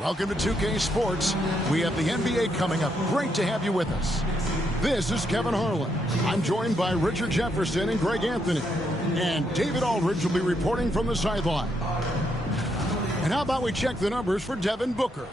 Welcome to 2K Sports. We have the NBA coming up. Great to have you with us. This is Kevin Harlan. I'm joined by Richard Jefferson and Greg Anthony. And David Aldridge will be reporting from the sideline. And how about we check the numbers for Devin Booker?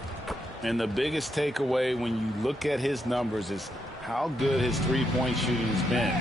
And the biggest takeaway when you look at his numbers is how good his three-point shooting has been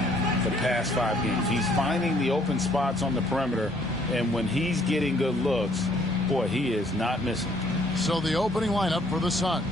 the past 5 games. He's finding the open spots on the perimeter, and when he's getting good looks, boy, he is not missing. So the opening lineup for the Suns.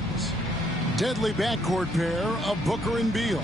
Deadly backcourt pair of Booker and Beal.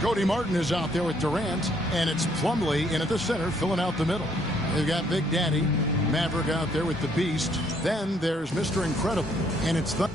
Cody Martin is out there with Durant, and it's Plumlee in at the center filling out the middle. They've got Big Daddy, Maverick out there with the Beast. Then there's Mr. Incredible, and it's Thunder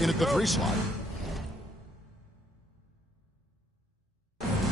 in at the 3 slot.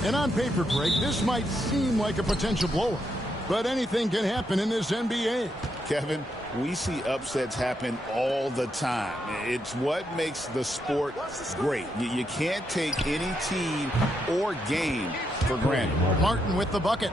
And on paper, Greg, this might seem like a potential blowout, but anything can happen in this NBA. Kevin, we see upsets happen all the time. It's what makes the sport great. You can't take any team or game for granted. Martin with the bucket.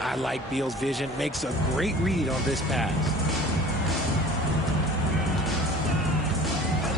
I like Beal's vision. Makes a great read on this pass.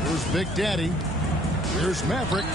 Here's Big Daddy. Here's Maverick.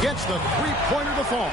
Gets the three-pointer to fall.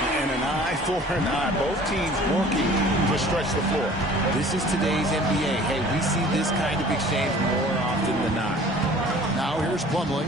And an eye for an eye. Both teams working to stretch the floor. This is today's NBA. Hey, we see this kind of exchange more often than not. Now here's Plumlee.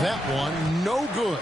That one, no good.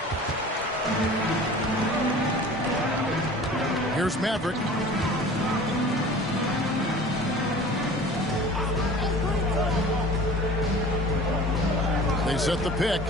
Here's Maverick. They set the pick.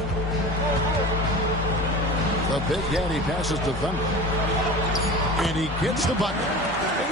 The Big Daddy passes to Thunder. And he gets the bucket.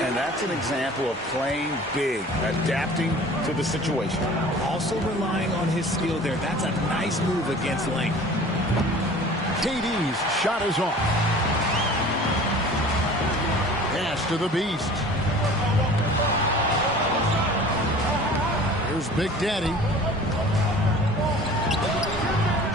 And that's an example of playing big, adapting to the situation. Also relying on his skill there. That's a nice move against length. KD's shot is off. Pass to the Beast. Here's Big Daddy.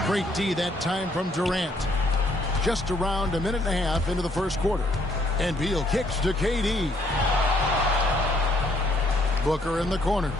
Great D that time from Durant. Just around a minute and a half into the first quarter. And Beal kicks to KD. Booker in the corner.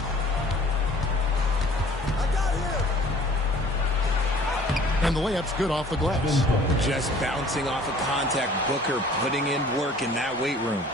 And the layup's good off the glass. Just bouncing off of contact. Booker putting in work in that weight room.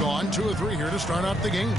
Gone 2 of 3 here to start out the game.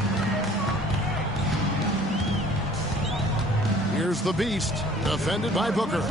Here's the Beast, defended by Booker.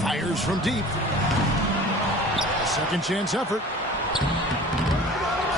Fires from deep. Second chance effort.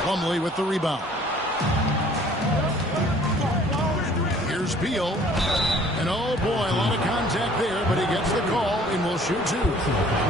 Plumlee with the rebound. Here's Beal. And oh boy, a lot of contact there, but he gets the call and will shoot 2.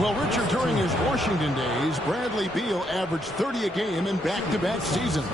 Well, Richard, during his Washington days, Bradley Beal averaged 30 a game in back-to-back seasons.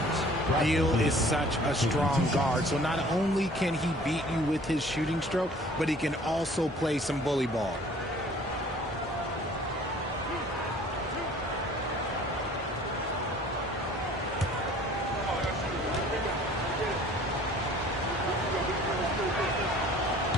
Beal is such a strong guard, so not only can he beat you with his shooting stroke, but he can also play some bully ball.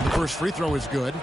The first free throw is good.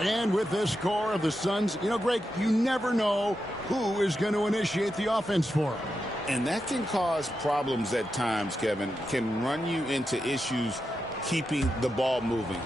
And with this score of the Suns, you know, Greg, you never know who is going to initiate the offense for them. And that can cause problems at times, Kevin. Can run you into issues keeping the ball moving.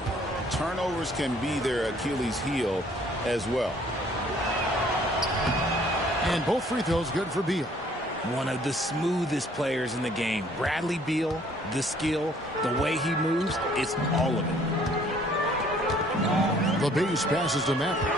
Turnovers can be their Achilles heel as well. And both free throws good for Beal. One of the smoothest players in the game. Bradley Beal, the skill, the way he moves, it's all of it. The Beast passes to Maverick.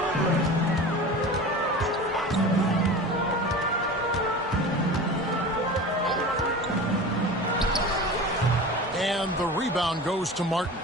And the rebound goes to Martin.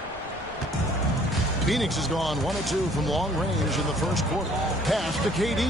Phoenix has gone 1 of 2 from long range in the first quarter. Pass to KD.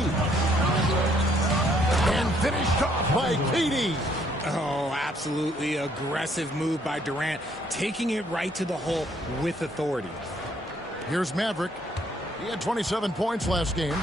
And finished off by KD. Oh, absolutely aggressive move by Durant, taking it right to the hole with authority. Here's Maverick. He had 27 points last game.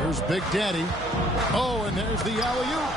Here's Big Daddy. Oh, and there's the alley-oop.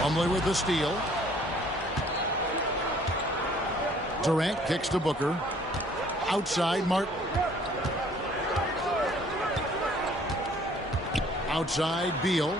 Plumlee with the steal. Durant kicks to Booker. Outside, Martin. Outside, Beal.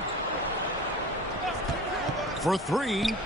For three.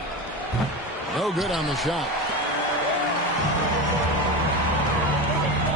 No good on the shot.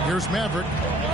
Here's Maverick.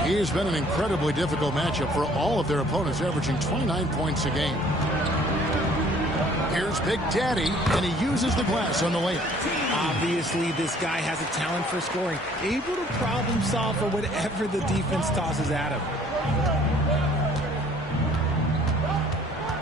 He has been an incredibly difficult matchup for all of their opponents, averaging 29 points a game. Here's Big Daddy, and he uses the glass on the layup. Obviously, this guy has a talent for scoring, able to problem solve for whatever the defense tosses at him.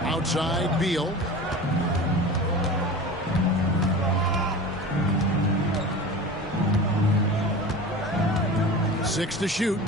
Outside, Beal. Six to shoot.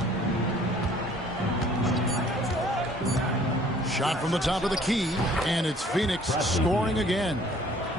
Shot from the top of the key, and it's Phoenix scoring again.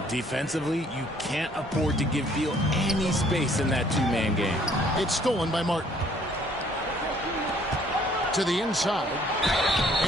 Defensively, you can't afford to give Beal any space in that two-man game. It's stolen by Martin. To the inside,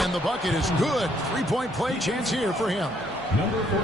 and the bucket is good. Three-point play chance here for him.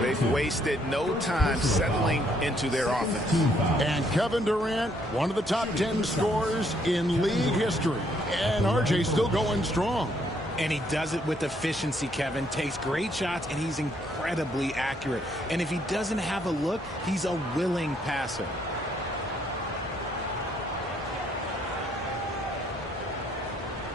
They've wasted no time settling into their offense. And Kevin Durant, one of the top 10 scorers in league history. And RJ still going strong. And he does it with efficiency, Kevin. Takes great shots, and he's incredibly accurate. And if he doesn't have a look, he's a willing passer.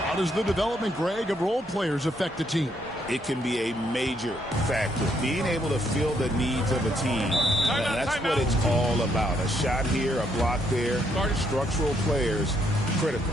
How does the development, Greg, of role players affect the team? It can be a major factor. Being able to fill the needs of a team, that's what it's all about. A shot here, a block there. Structural players, critical.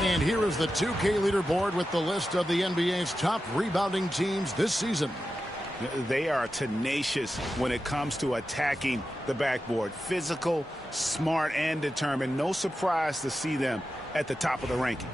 And here is the 2K leaderboard with the list of the NBA's top rebounding teams this season. They are tenacious when it comes to attacking the backboard. Physical, smart, and determined. No surprise to see them at the top of the rankings.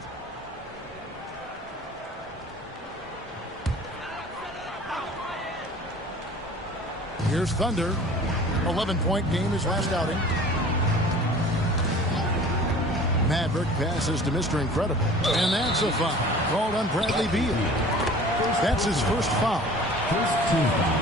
Here's Thunder. 11-point game his last outing. Maverick passes to Mr. Incredible. And that's a foul called on Bradley Beal. That's his first foul. First team foul.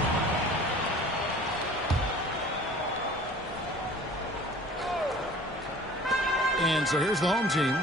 And so here's the home team.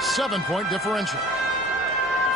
7-point differential.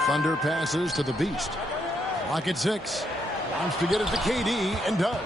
Thunder passes to the Beast. Clock at 6. Wants to get it to KD and does.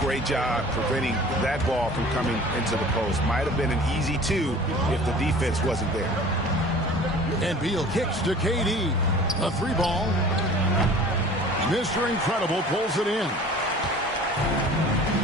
Great job preventing that ball from coming into the post. Might have been an easy 2 if the defense wasn't there. And Beal kicks to KD. A 3-ball. Mr. Incredible pulls it in.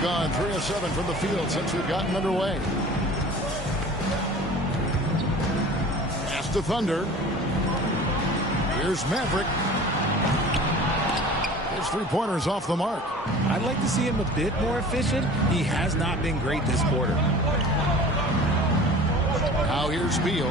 Gone 3 of 7 from the field since we've gotten underway. Pass to Thunder. Here's Maverick. His 3-pointers off the mark. I'd like to see him a bit more efficient. He has not been great this quarter. Now here's Beal.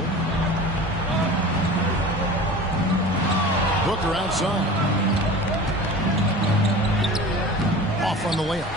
Booker outside. Off on the layup.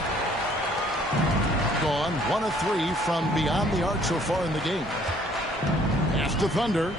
gone 1 of 3 from beyond the arc so far in the game. Pass to Thunder.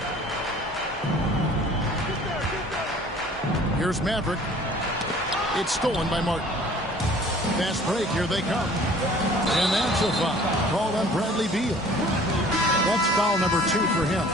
Here's Maverick. It's stolen by Martin. Fast break, here they come. And that's a foul called on Bradley Beal. That's foul number 2 for him.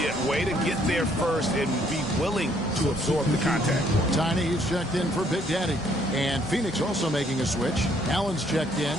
Yeah, way to get there first and be willing to absorb the contact. Tiny's checked in for Big Daddy. And Phoenix also making a switch. Allen's checked in.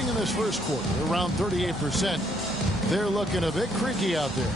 In this first quarter, around 38%. They're looking a bit creaky out there.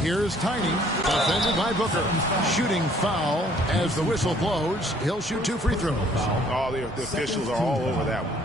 Here's Tiny, defended by Booker. Shooting foul as the whistle blows. He'll shoot 2 free throws. Oh, the officials are all over that one.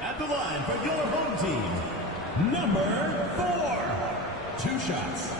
At the line for your home team, number 4. 2 shots.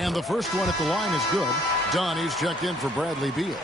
And the first one at the line is good. Donnie's checked in for Bradley Beal.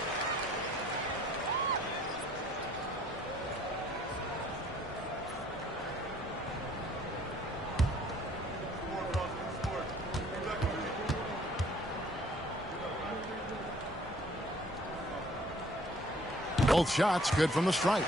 Both shots good from the stripe.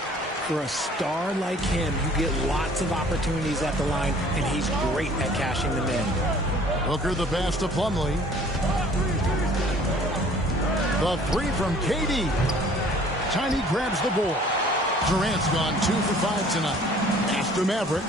For a star like him, you get lots of opportunities at the line, and he's great at cashing them in. Booker the pass to Plumlee. The 3 from KD. Tiny grabs the board. Durant's gone 2 for 5 tonight. Pass to Maverick.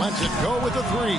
Lets it go with the 3.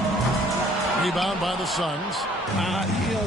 Rebound by the Suns.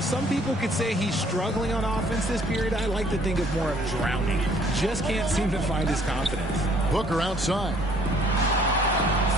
Some people could say he's struggling on offense this period. I like to think of more of drowning. Just can't seem to find his confidence. Booker outside.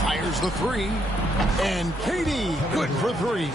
Fires the 3. And KD, good for 3.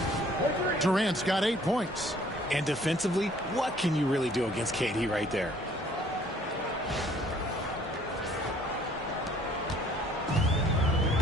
Durant's got 8 points. And defensively, what can you really do against KD right there?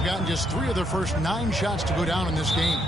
Gotten just 3 of their first 9 shots to go down in this game.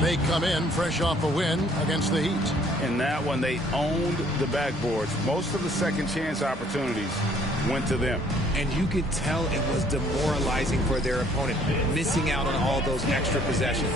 They come in fresh off a win against the Heat. In that one, they owned the backboards. Most of the second chance opportunities went to them. And you could tell it was demoralizing for their opponent, missing out on all those extra possessions.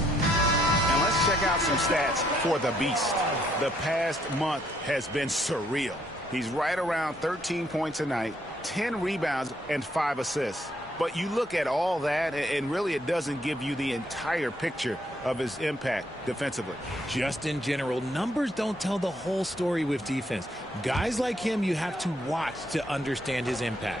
Some stats for the Beast. The past month has been surreal. He's right around 13 points a night, 10 rebounds, and 5 assists. But you look at all that, and really it doesn't give you the entire picture of his impact defensively. Just in general, numbers don't tell the whole story with defense. Guys like him, you have to watch to understand his impact.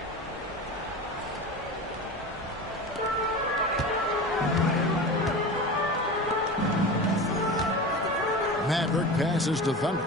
Maverick passes to Thunder.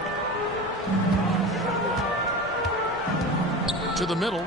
To the middle.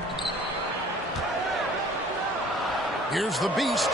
Here's the Beast.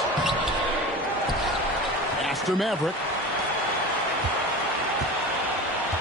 Pass to Maverick.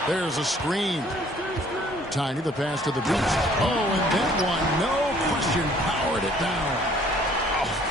There's a screen. Tiny the pass to the Beast. Oh, and that one, no question, powered it down.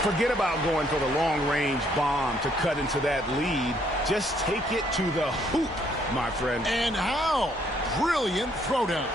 Forget about going for the long-range bomb to cut into that lead. Just take it to the hoop, my friend. And how? brilliant throwdown.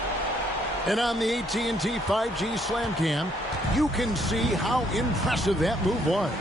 And on the AT&T 5G Slam Cam, you can see how impressive that move was.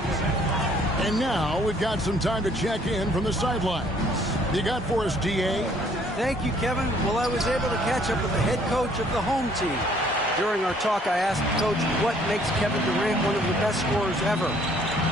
And now we've got some time to check in from the sidelines. You got for us, DA? Thank you, Kevin. Well, I was able to catch up with the head coach of the home team. During our talk, I asked Coach what makes Kevin Durant one of the best scorers ever.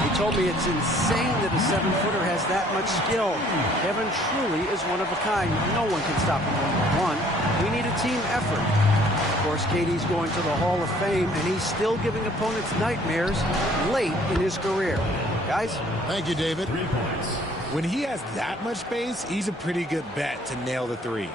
He told me it's insane that a 7-footer has that much skill. Kevin truly is one of a kind. No one can stop him one-on-one. We need a team effort. Of course, KD's going to the Hall of Fame, and he's still giving opponents nightmares late in his career. Guys? Thank you, David. 3 points. When he has that much space, he's a pretty good bet to nail the three.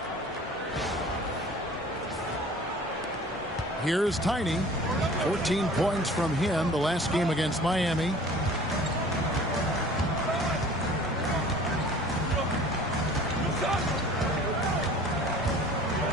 Here's Tiny. 14 points from him the last game against Miami.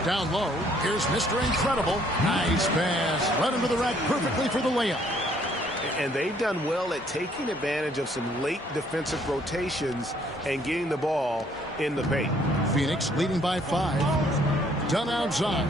Down low, here's Mr. Incredible. Nice pass. Led him to the rack perfectly for the layup. And they've done well at taking advantage of some late defensive rotations and getting the ball in the paint. Phoenix leading by 5. Done outside.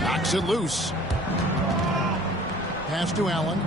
Knocks it loose. Pass to Allen.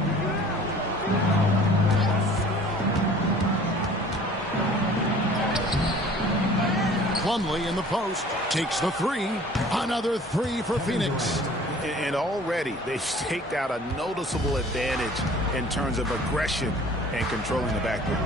Plumlee in the post. Takes the three. Another three for Phoenix. And already they've staked out a noticeable advantage in terms of aggression and controlling the backcourt.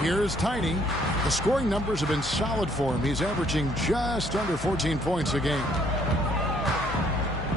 Here's Tiny. The scoring numbers have been solid for him. He's averaging just under 14 points a game.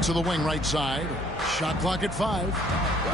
To the wing right side. Shot clock at 5.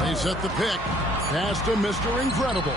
They set the pick. Pass to Mr. Incredible.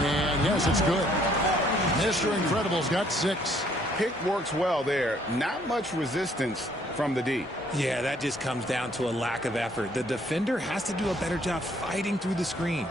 And yes, it's good. Mr. Incredible's got 6. Pick works well there. Not much resistance from the D. Yeah, that just comes down to a lack of effort. The defender has to do a better job fighting through the screen.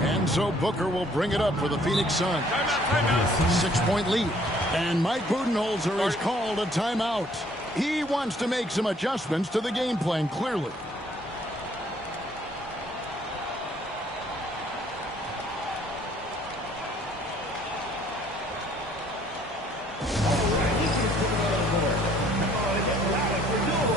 And so Booker will bring it up for the Phoenix Suns. 6-point lead. And Mike Budenholzer has called a timeout. He wants to make some adjustments to the game plan, clearly.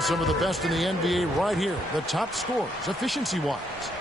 Some of the best in the NBA right here. The top scorers, efficiency-wise.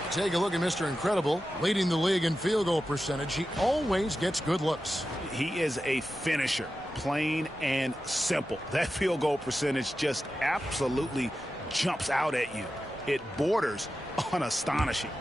Take a look at Mr. Incredible, leading the league in field goal percentage. He always gets good looks. He is a finisher, plain and simple. That field goal percentage just absolutely jumps out at you. It borders on astonishing.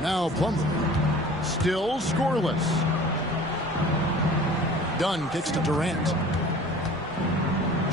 Now Plumlee. Still scoreless. Dunn kicks to Durant.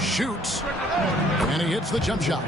Shoots. And he hits the jump shot.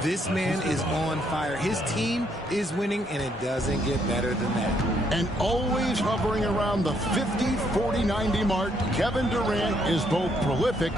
This man is on fire. His team is winning, and it doesn't get better than that. And always hovering around the 50, 40, 90 mark, Kevin Durant is both prolific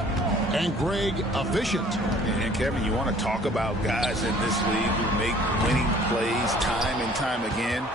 and Greg efficient. And Kevin, you want to talk about guys in this league who make winning plays time and time again.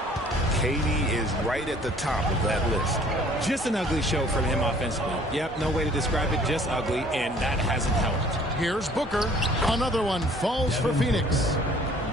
KD is right at the top of that list. Just an ugly show from him offensively. Yep, no way to describe it, just ugly, and that hasn't helped. Here's Booker. Another one falls for Phoenix.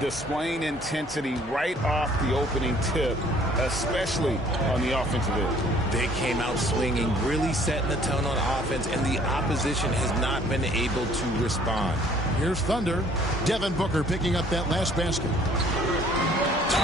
Displaying intensity right off the opening tip, especially on the offensive end. They came out swinging, really setting the tone on offense, and the opposition has not been able to respond. Here's Thunder. Devin Booker picking up that last basket.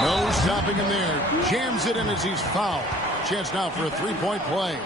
No stopping him there. Jams it in as he's fouled. Chance now for a three-point play.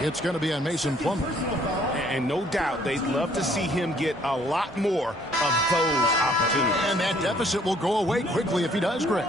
It's going to be on Mason Plumlee. And no doubt they'd love to see him get a lot more of those opportunities. And that deficit will go away quickly if he does, Greg.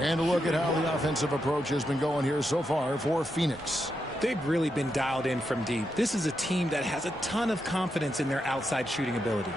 And look at how the offensive approach has been going here so far for Phoenix. They've really been dialed in from deep. This is a team that has a ton of confidence in their outside shooting ability.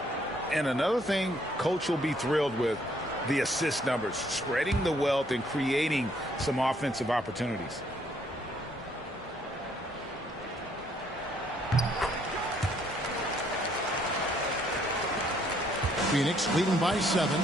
And another thing Coach will be thrilled with, the assist numbers, spreading the wealth and creating some offensive opportunities. Phoenix leading by 7.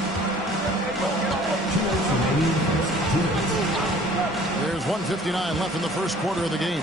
There's 1:59 left in the first quarter of the game.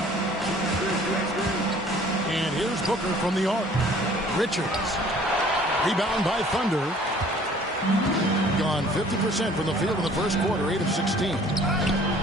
And here's Booker from the arc. Richards. Rebound by Thunder. Gone 50% from the field in the first quarter, 8 of 16.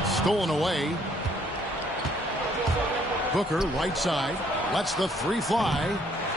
Stolen away. Booker, right side, lets the three fly.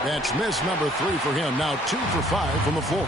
That's miss number 3 for him. Now 2 for 5 from the floor.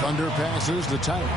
Thunder passes to Tyler.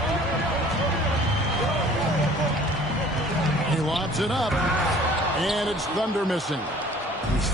He lobs it up, and it's Thunder missing.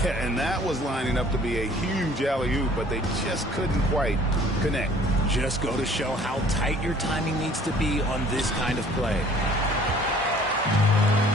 Yeah, and that was lining up to be a huge alley-oop, but they just couldn't quite connect. Just go to show how tight your timing needs to be on this kind of play.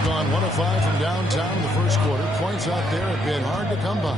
Gone 1 of 5 from downtown in the first quarter. Points out there have been hard to come by.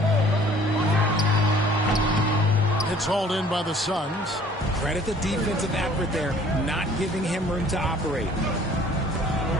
It's hauled in by the Suns. Credit the defensive effort there, not giving him room to operate.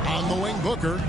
On the wing, Booker.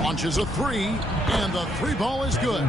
Launches a three, and the three ball is good.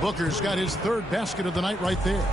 Booker's got his 3rd basket of the night right there.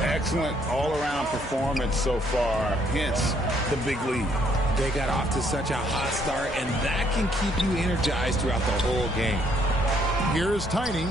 Excellent all-around performance so far, hence the big lead. They got off to such a hot start, and that can keep you energized throughout the whole game. Here's Tiny.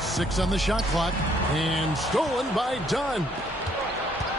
6 on the shot clock, and stolen by Dunn.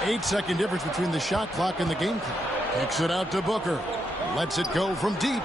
8-second difference between the shot clock and the game clock. Kicks it out to Booker. Lets it go from deep.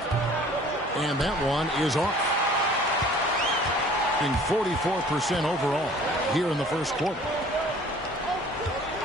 And that one is off. In 44% overall here in the first quarter.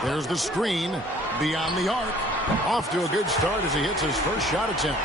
There's the screen beyond the arc. Off to a good start as he hits his first shot attempt.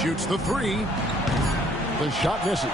Shoots the three. The shot misses.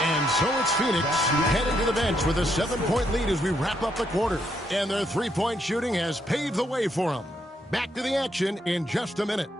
And so it's Phoenix heading to the bench with a 7-point lead as we wrap up the quarter. And their three-point shooting has paved the way for them. Back to the action in just a minute.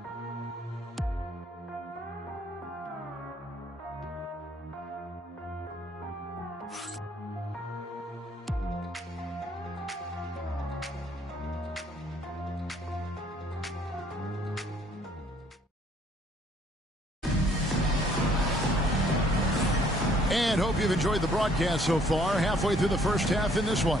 And hope you've enjoyed the broadcast so far. Halfway through the first half in this one.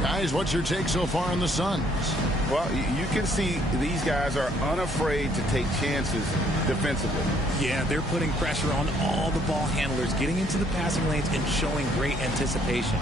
Guys, what's your take so far on the Suns? Well, you can see these guys are unafraid to take chances defensively. Yeah, they're putting pressure on all the ball handlers, getting into the passing lanes and showing great anticipation.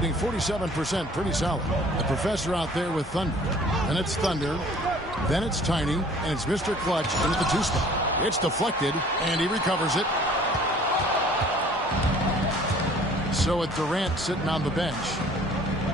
Being 47%, pretty solid. The professor out there with Thunder. And it's Thunder. Then it's Tiny, and it's Mr. Clutch in at the 2 spot. It's deflected, and he recovers it. So with Durant sitting on the bench,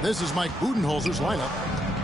this is Mike Budenholzer's lineup.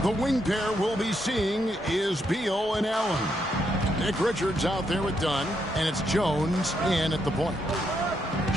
The wing pair we'll be seeing is Beal and Allen. Nick Richards out there with Dunn, and it's Jones in at the point.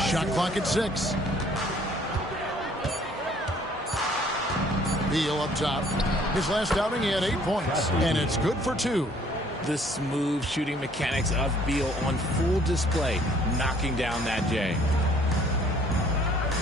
Shot clock at 6. Beal up top. His last outing, he had 8 points, and it's good for 2. The smooth shooting mechanics of Beal on full display, knocking down that J.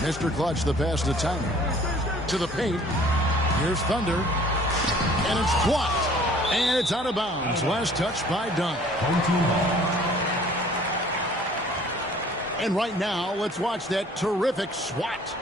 Mr. Clutch, the pass to Tiny. To the paint. Here's Thunder. And it's blocked. And it's out of bounds. Last touch by Dunn. And right now, let's watch that terrific swat.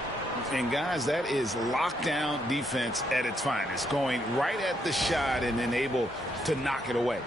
And guys, that is lockdown defense at its finest. Going right at the shot and then able to knock it away.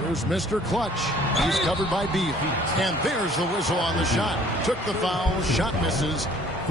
Here's Mr. Clutch. He's covered by Beal. And there's the whistle on the shot. Took the foul. Shot misses.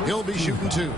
He'll be shooting 2.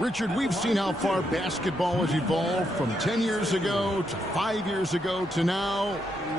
Richard, we've seen how far basketball has evolved from 10 years ago to 5 years ago to now.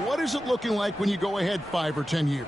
What is it looking like when you go ahead 5 or 10 years?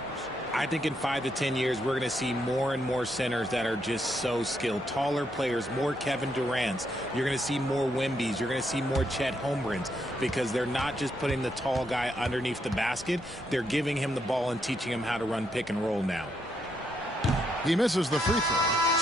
I think in 5 to 10 years, we're going to see more and more centers that are just so skilled. Taller players, more Kevin Durant's. You're going to see more Wembys. You're going to see more Chet Holmgrens because they're not just putting the tall guy underneath the basket. They're giving him the ball and teaching him how to run pick and roll now. He misses the free throw.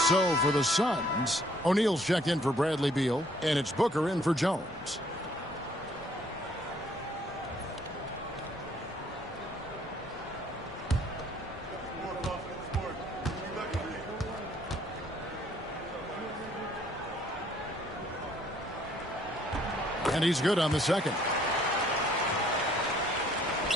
So for the Suns, O'Neal's checked in for Bradley Beal, and it's Booker in for Jones. And he's good on the second.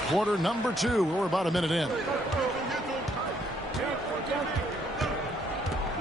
Quarter number 2. We're about a minute in.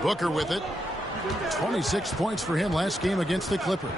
Booker with it. 26 points for him last game against the Clippers.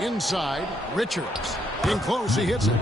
Inside, Richards. In close, he hits it.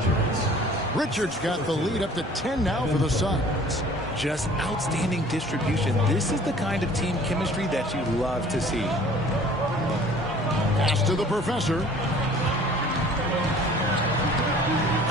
Richards got the lead up to 10 now for the Suns. Just outstanding distribution. This is the kind of team chemistry that you love to see. Pass to the professor.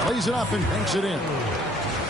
Plays it up and banks it in.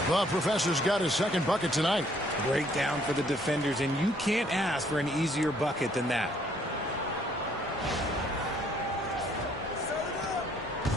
The professor's got his second bucket tonight. Breakdown for the defenders, and you can't ask for an easier bucket than that.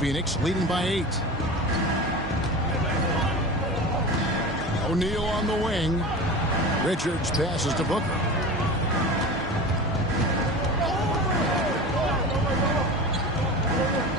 Phoenix leading by 8. O'Neal on the wing. Richards passes to Booker.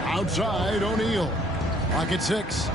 Outside, O'Neal. Lock at 6.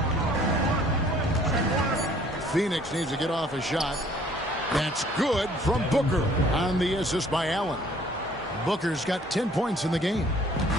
Phoenix needs to get off a shot. That's good from Booker on the assist by Allen. Booker's got 10 points in the game.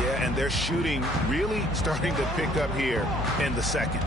Yeah, and their shooting really starting to pick up here in the second.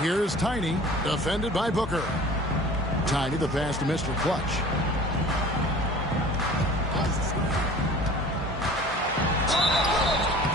Here's Tiny, defended by Booker. Tiny, the pass to Mr. Clutch.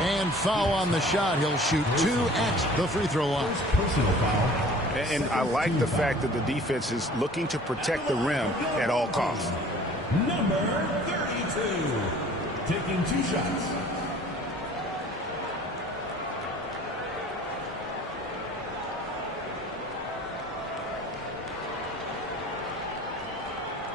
And foul on the shot. He'll shoot 2 at the free throw line. And I like the fact that the defense is looking to protect the rim at all costs. Number 32, taking 2 shots.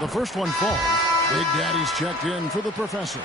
The first one falls. Big Daddy's checked in for the professor.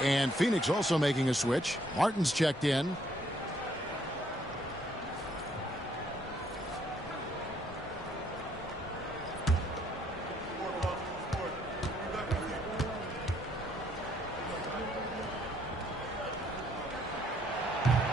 And Phoenix also making a switch. Martin's checked in.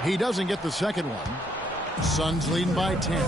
He doesn't get the second one. Suns leading by 10.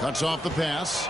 Cuts off the pass.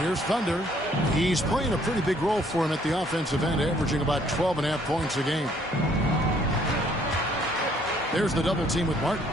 Here's Thunder. He's playing a pretty big role for him at the offensive end, averaging about 12.5 points a game. There's the double team with Martin.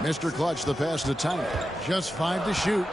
Mr. Clutch, the pass to Tiny. Just 5 to shoot.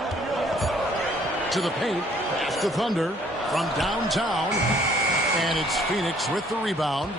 To the paint. Pass to Thunder from downtown. And it's Phoenix with the rebound.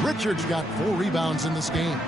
Richards got 4 rebounds in this game.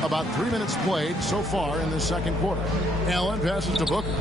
About 3 minutes played so far in the second quarter. Allen passes to Booker.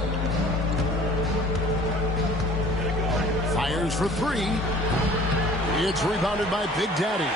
Fires for 3. It's rebounded by Big Daddy.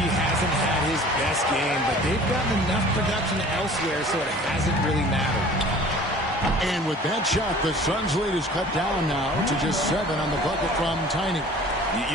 He hasn't had his best game, but they've gotten enough production elsewhere, so it hasn't really mattered. And with that shot, the Suns' lead is cut down now to just 7 on the bucket from Tiny.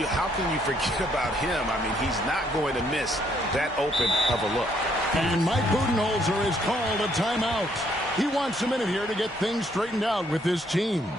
How can you forget about him? I mean, he's not going to miss that open of a look. And Mike Budenholzer has called a timeout. He wants a minute here to get things straightened out with his team.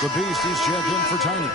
The Beast is checked in for Tiny.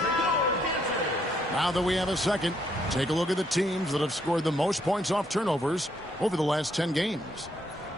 Now that we have a second, take a look at the teams that have scored the most points off turnovers over the last 10 games.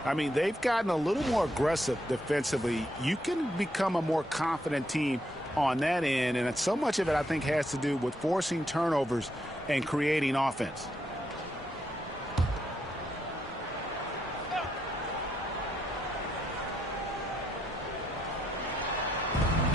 I mean, they've gotten a little more aggressive defensively. You can become a more confident team on that end, and so much of it, I think, has to do with forcing turnovers and creating offense.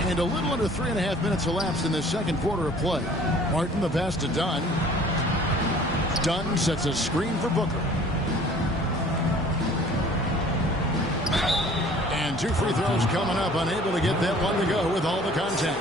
And a little under 3.5 minutes elapsed in the second quarter of play. Martin the pass to Dunn. Dunn sets a screen for Booker. And 2 free throws coming up, unable to get that one to go with all the contact.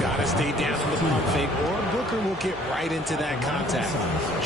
Gotta stay down on the pump fake, or Booker will get right into that contact.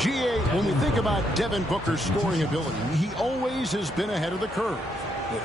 GA, when we think about Devin Booker's scoring ability, he always has been ahead of the curve.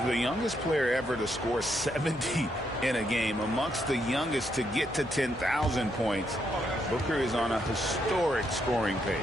The youngest player ever to score 70 in a game, amongst the youngest to get to 10,000 points. Booker is on a historic scoring pace.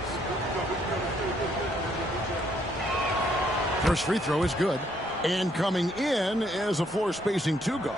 First free throw is good. And coming in as a floor spacing 2 guard.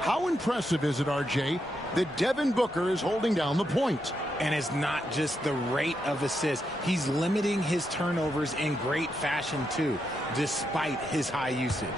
How impressive is it, RJ, that Devin Booker is holding down the point? And it's not just the rate of assists. He's limiting his turnovers in great fashion, too, despite his high usage.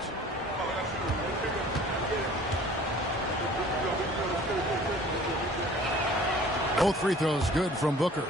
Both free throws good from Booker.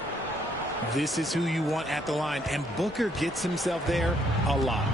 This is who you want at the line, and Booker gets himself there a lot.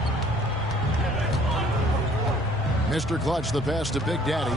Mr. Clutch, the pass to Big Daddy.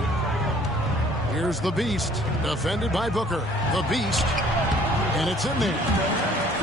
Here's the Beast, defended by Booker. The Beast, and it's in there.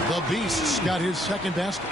The Beast's got his second basket.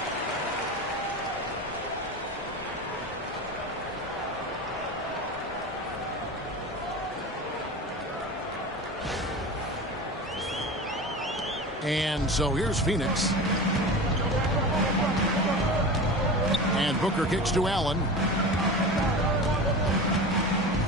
And so here's Phoenix. And Booker kicks to Allen.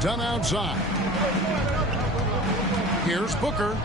Done outside. Here's Booker.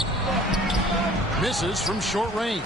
Misses from short range.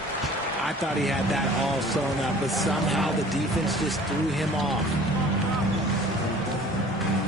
I thought he had that all sewn up, but somehow the defense just threw him off.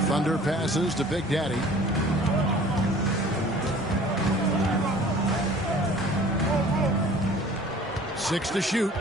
Thunder passes to Big Daddy. Six to shoot.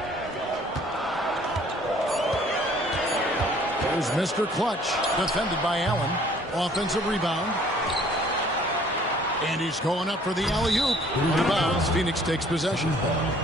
Here's Mr. Clutch, defended by Allen. Offensive rebound. And he's going up for the alley-oop. Out of bounds. Phoenix takes possession.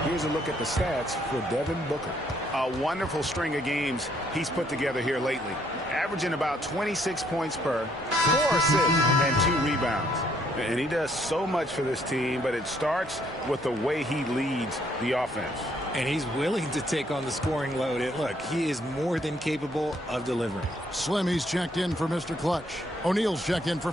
Here's a look at the stats for Devin Booker. A wonderful string of games he's put together here lately. Averaging about 26 points per, 4 assists, and 2 rebounds. And he does so much for this team, but it starts with the way he leads the offense. And he's willing to take on the scoring load. Look, he is more than capable of delivering. Slimmy's checked in for Mr. Clutch. O'Neal's checked in for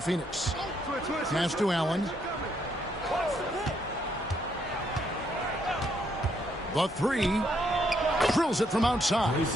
Phoenix. Pass to Allen. The three. Drills it from outside.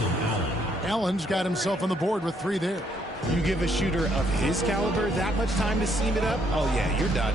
Allen's got himself on the board with 3 there. You give a shooter of his caliber that much time to seam it up, oh yeah, you're done.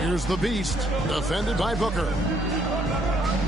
Here's the Beast, defended by Booker.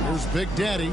Here's Big Daddy.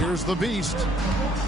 Here's the Beast.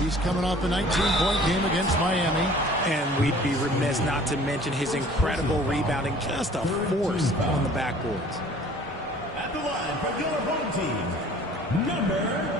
He's coming off a 19-point game against Miami. And we'd be remiss not to mention his incredible rebounding, just a force on the backboards. At the line for your home team, number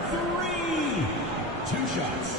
3. 2 shots.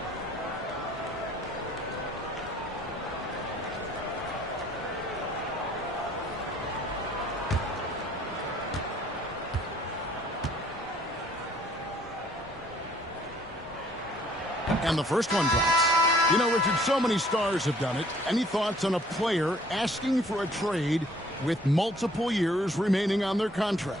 And the first one drops. You know, Richard, so many stars have done it. Any thoughts on a player asking for a trade with multiple years remaining on their contract?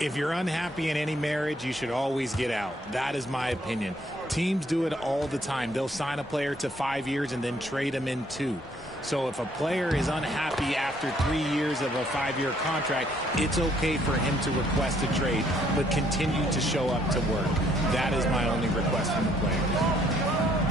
If you're unhappy in any marriage, you should always get out. That is my opinion. Teams do it all the time. They'll sign a player to 5 years and then trade him in 2. So if a player is unhappy after 3 years of a 5-year contract, it's okay for him to request a trade, but continue to show up to work. That is my only request from the player.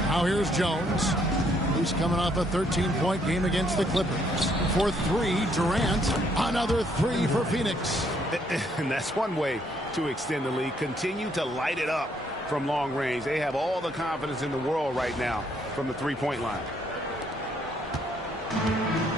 Now here's Jones. He's coming off a 13-point game against the Clippers. For 3, Durant. Another 3 for Phoenix. And that's one way to extend the lead. Continue to light it up from long range. They have all the confidence in the world right now from the 3-point line.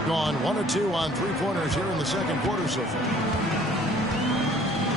Gone 1 of 2 on 3-pointers here in the second quarter so far.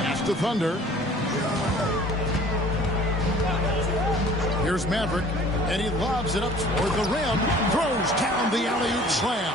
Pass to Thunder. Here's Maverick, and he lobs it up toward the rim. Throws down the alley-oop slam.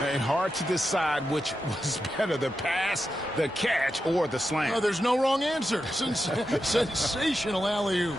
And hard to decide which was better, the pass, the catch, or the slam. Oh, there's no wrong answer. Sensational alley-oop.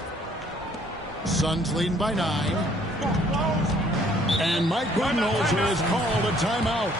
Suns leading by 9. And Mike Budenholzer has called a timeout.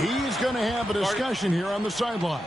He's going to have a discussion here on the sideline.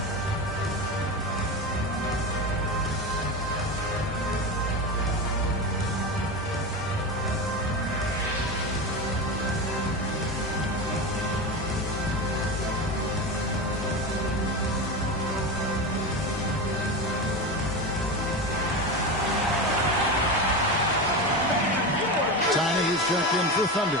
He's checked in for Thunder.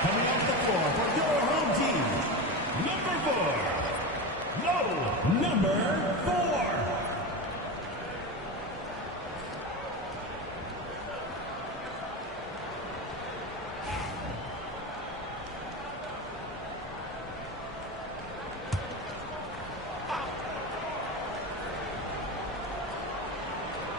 Coming off the floor for your home team, number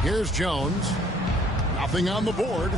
4. Here's Jones. Nothing on the board.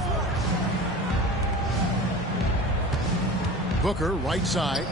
Booker, right side.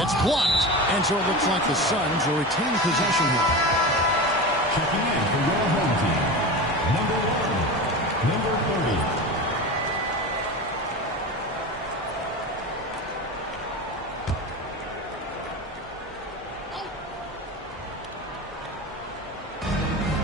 It's blocked. And so it looks like the Suns will retain possession here. Checking in for your home team, number 30.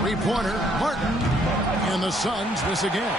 Three-pointer, Martin. And the Suns miss again.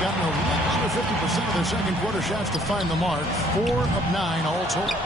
Gotten a little under 50% of their second quarter shots to find the mark. 4 of 9 all total.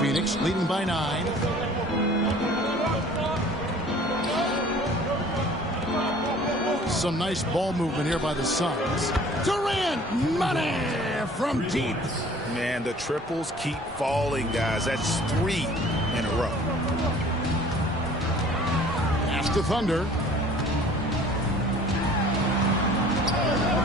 Phoenix leading by 9. Some nice ball movement here by the Suns. Durant, money from deep. Man, the triples keep falling, guys. That's 3 in a row. Pass to Thunder.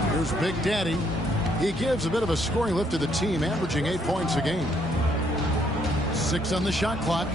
Here's Big Daddy. He gives a bit of a scoring lift to the team, averaging 8 points a game. 6 on the shot clock.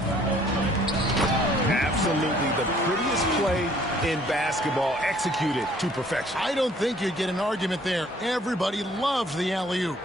Absolutely the prettiest play in basketball, executed to perfection. I don't think you'd get an argument there. Everybody loves the alley-oop.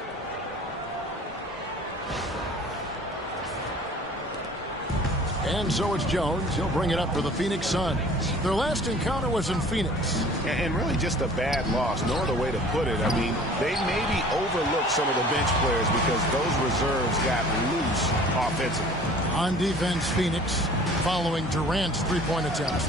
And so it's Jones. He'll bring it up for the Phoenix Suns. Their last encounter was in Phoenix. And really just a bad loss. No other way to put it. I mean, they maybe overlooked some of the bench players because those reserves got loose offensively. On defense, Phoenix, following Durant's three-point attempt.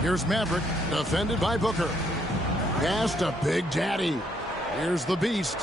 Here's Maverick, defended by Booker. Pass to Big Daddy. Here's the Beast.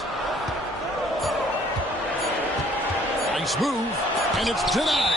Nice move, and it's denied.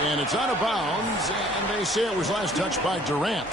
And it's out of bounds, and they say it was last touched by Durant.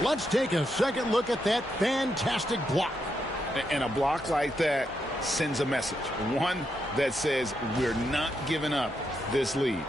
Let's take a second look at that fantastic block. And a block like that sends a message. One that says we're not giving up this lead.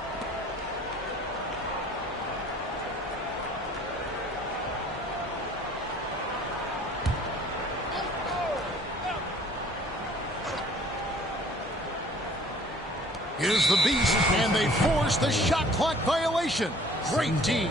Here's the Beast, and they force the shot clock violation. Great D.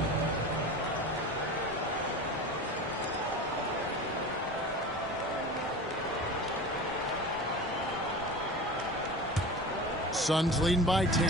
Suns leading by 10.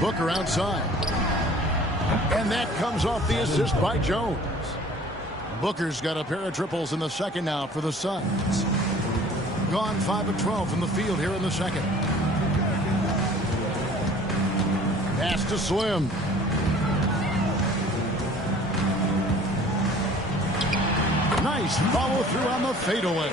Booker outside. And that comes off the assist by Jones. Booker's got a pair of triples in the second now for the Suns. Gone 5 of 12 from the field here in the second. Pass to Slim. Nice follow through on the fadeaway.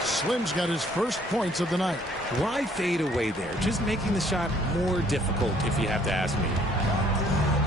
Slim's got his first points of the night. Why fade away there? Just making the shot more difficult, if you have to ask me.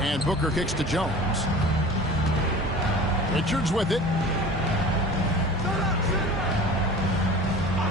And Booker kicks to Jones. Richards with it.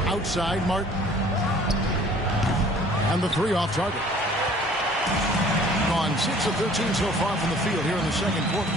Outside, Martin. And the three off target. Gone 6 of 13 so far from the field here in the second quarter.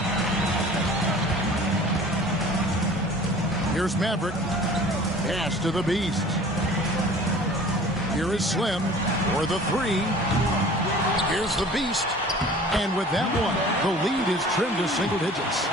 Here's Maverick. Pass to the Beast. Here is Slim for the three. Here's the Beast. And with that one, the lead is trimmed to single digits.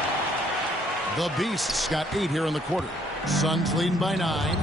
The Beast's got 8 here in the quarter. Suns leading by 9.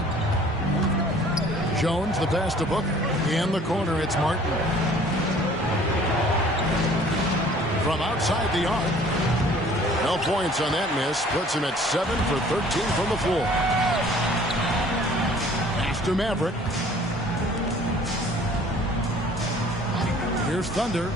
Jones, the pass to Booker. In the corner, it's Martin. From outside the arc. No points on that miss. Puts him at 7 for 13 from the floor. Pass to Maverick. Here's Thunder,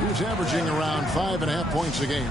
who's averaging around 5.5 points a game.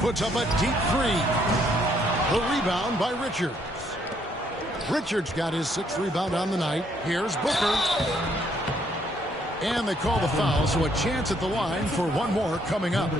Puts up a deep three. The rebound by Richards. Richards got his 6th rebound on the night. Here's Booker. And they call the foul, so a chance at the line for one more coming up.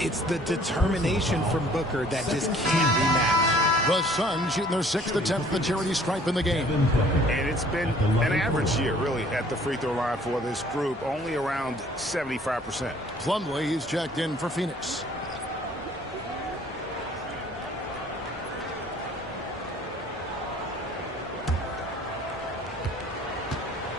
It's the determination from Booker that just can't be matched. The Suns shooting their 6th attempt at the charity stripe in the game. And it's been an average year, really, at the free throw line for this group. Only around 75%. Plumlee, he's checked in for Phoenix.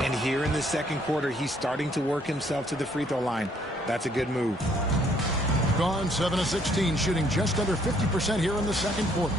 And here in the second quarter, he's starting to work himself to the free throw line. That's a good move. Gone 7 of 16, shooting just under 50% here in the second quarter.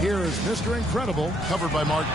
Here is Mr. Incredible, covered by Martin.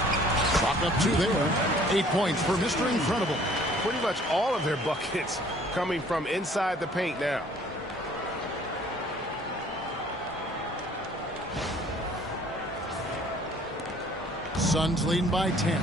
Clock up 2 there. 8 points for Mr. Incredible. Pretty much all of their buckets coming from inside the paint now. Suns leading by 10.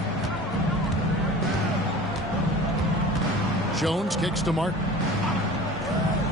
Jones kicks to Martin.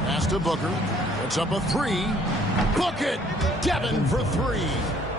Pass to Booker. Puts up a three. Book it! Devin for three.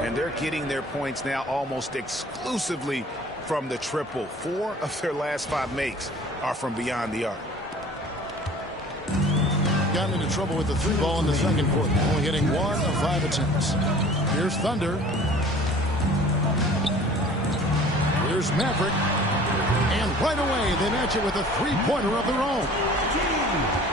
And they're getting their points now almost exclusively from the triple. 4 of their last 5 makes are from beyond the arc. Got into trouble with the 3 ball in the second quarter. Only hitting 1 of 5 attempts. Here's Thunder. Here's Maverick. And right away, they match it with a 3-pointer of their own.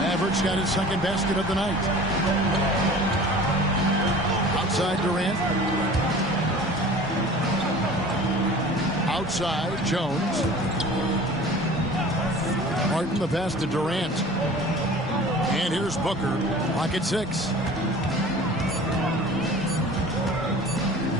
Maverick's got his second basket of the night. Outside Durant. Outside Jones. Martin the pass to Durant. And here's Booker. Pocket 6.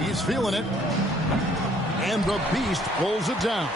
He's feeling it. And the Beast pulls it down.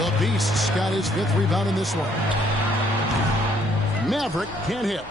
The Beast's got his 5th rebound in this one. Maverick can't hit.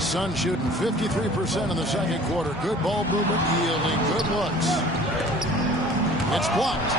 Sun shooting 53% in the second quarter. Good ball movement, yielding good looks. It's blocked.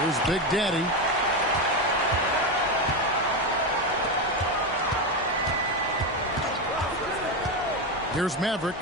Here's Big Daddy. Here's Maverick.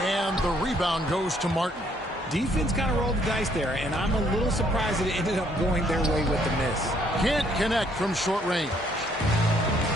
And the rebound goes to Martin. Defense kind of rolled the dice there, and I'm a little surprised that it ended up going their way with the miss. Can't connect from short range.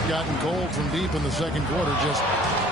Gotten gold from deep in the second quarter. Just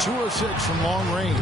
2 of 6 from long range.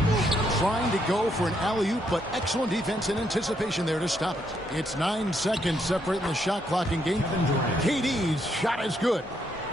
Trying to go for an alley-oop, but excellent defense and anticipation there to stop it. It's 9 seconds separating the shot clock in game. KD's shot is good.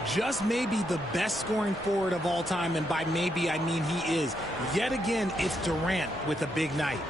Just maybe the best scoring forward of all time, and by maybe I mean he is. Yet again, it's Durant with a big night.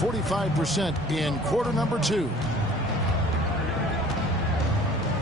45% in quarter number 2.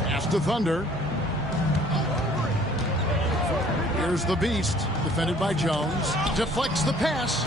Pass to Thunder. Here's the Beast, defended by Jones. Deflects the pass.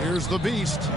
Here's the Beast.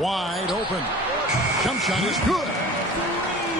Wide open. Jump shot is good.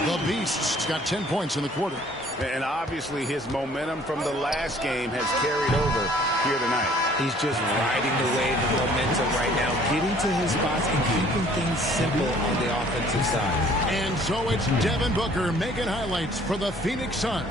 The Beast's got 10 points in the quarter. And obviously his momentum from the last game has carried over here tonight. He's just riding the wave of momentum right now, getting to his spots and keeping things simple on the offensive side. And so it's Devin Booker making highlights for the Phoenix Suns.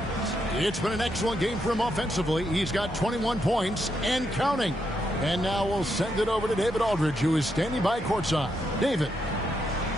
It's been an excellent game for him offensively. He's got 21 points and counting. And now we'll send it over to David Aldridge, who is standing by courtside. David.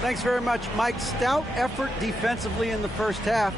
Thanks very much, Mike. Stout effort defensively in the first half.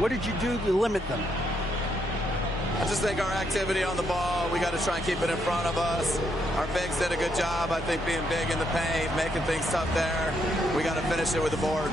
What did you do to limit them? I just think our activity on the ball, we got to try and keep it in front of us. Our bigs did a good job, I think, being big in the paint, making things tough there. We got to finish it with the board.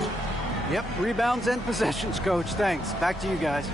Yep, rebounds and possessions, Coach. Thanks. Back to you guys.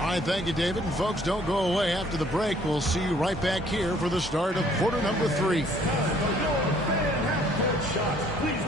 All right, thank you, David. And folks, don't go away after the break. We'll see you right back here for the start of quarter number 3. Please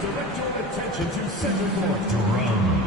direct your attention to center court drums.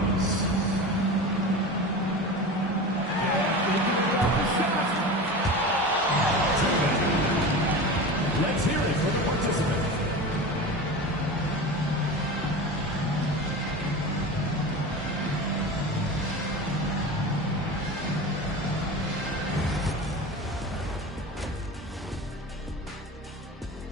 Let's hear it from the participant.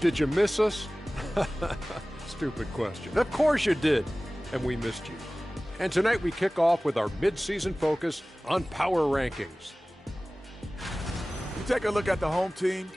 Did you miss us? Stupid question. Of course you did. And we missed you. And tonight we kick off with our mid-season focus on power rankings. You take a look at the home team.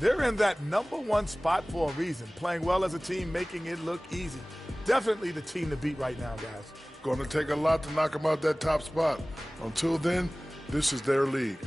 They're in that #1 spot for a reason. Playing well as a team, making it look easy. Definitely the team to beat right now, guys. Going to take a lot to knock them out that top spot. Until then, this is their league.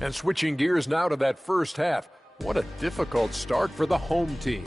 And switching gears now to that first half. What a difficult start for the home team.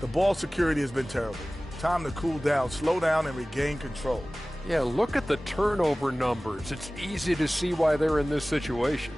The ball security has been terrible. Time to cool down, slow down, and regain control. Yeah, look at the turnover numbers. It's easy to see why they're in this situation.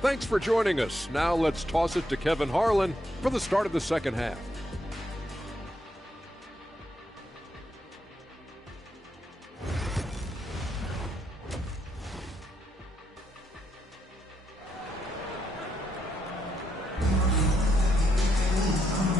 Thanks for joining us. Now let's toss it to Kevin Harlan for the start of the second half.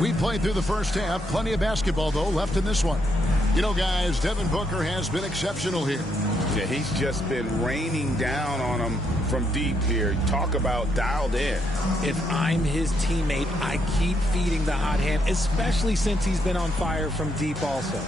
We played through the first half. Plenty of basketball, though, left in this one. You know, guys, Devin Booker has been exceptional here. Yeah, he's just been raining down on him from deep here. Talk about dialed in. If I'm his teammate, I keep feeding the hot hand, especially since he's been on fire from deep also.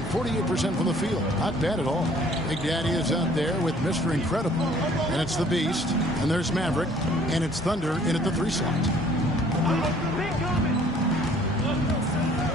Shooting 48% from the field. Not bad at all. Big Daddy is out there with Mr. Incredible. And it's the Beast. And there's Maverick. And it's Thunder in at the 3 slot.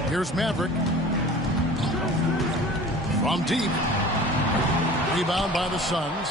Here's Maverick. From deep. Rebound by the Suns.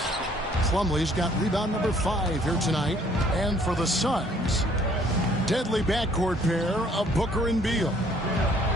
Plumlee's got rebound number 5 here tonight. And for the Suns, deadly backcourt pair of Booker and Beal.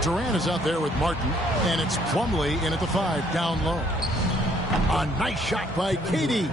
Durant is out there with Martin, and it's Plumlee in at the 5, down low. A nice shot by Katie.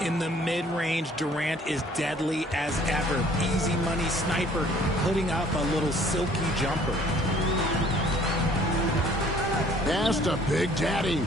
In the mid-range, Durant is deadly as ever. Easy money sniper, putting up a little silky jumper. Pass to Big Daddy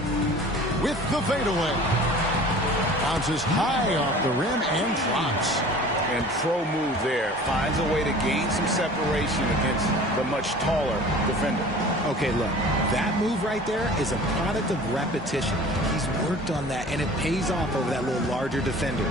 with the fadeaway. Bounces high off the rim and drops. And pro move there. Finds a way to gain some separation against the much taller defender. Okay, look, that move right there is a product of repetition. He's worked on that, and it pays off over that little larger defender.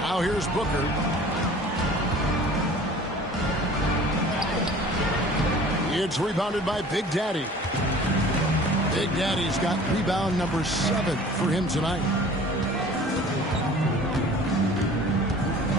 Now here's Booker. It's rebounded by Big Daddy. Big Daddy's got rebound number 7 for him tonight.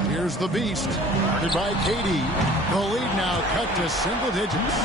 Here's the Beast, guarded by Katie. The lead now cut to single digits.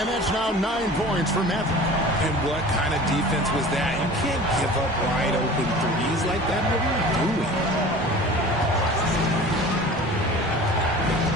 And that's now 9 points for Maverick. And what kind of defense was that? You can't give up wide open threes like that. What are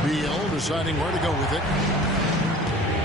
you doing? Beal deciding where to go with it.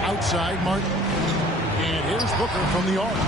Outside Martin. And here's Booker from the arc.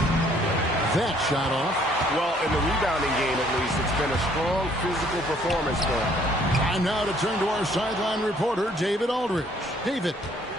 That shot off. Well, in the rebounding game, at least, it's been a strong physical performance for him. Time now to turn to our sideline reporter, David Aldridge. David.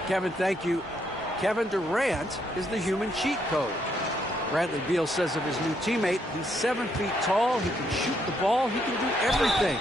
Kevin, thank you. Kevin Durant is the human cheat code. Bradley Beal says of his new teammate, he's 7 feet tall, he can shoot the ball, he can do everything.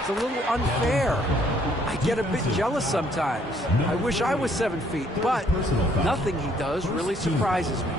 It's a little unfair. I get a bit jealous sometimes. I wish I was 7 feet, but nothing he does really surprises me.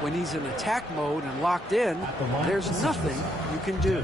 When he's in attack mode and locked in, there's nothing you can do.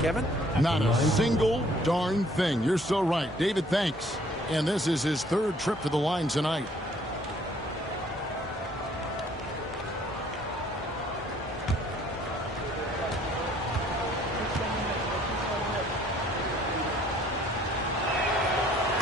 Kevin? Not a single darn thing. You're so right. David, thanks. And this is his 3rd trip to the line tonight.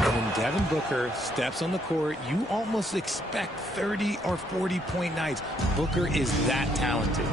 When Devin Booker steps on the court, you almost expect 30 or 40-point nights. Booker is that talented.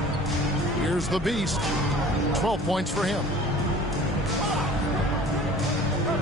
Here's the Beast. 12 points for him.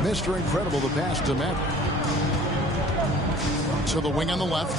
Mr. Incredible, the pass to Maverick. To the wing on the left.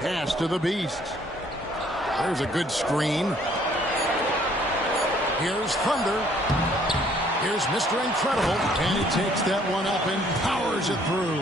Pass to the Beast. There's a good screen. Here's Thunder. Here's Mr. Incredible, and he takes that one up and powers it through.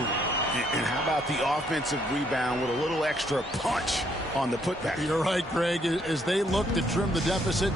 And how about the offensive rebound with a little extra punch on the putback? You're right, Greg. As they look to trim the deficit,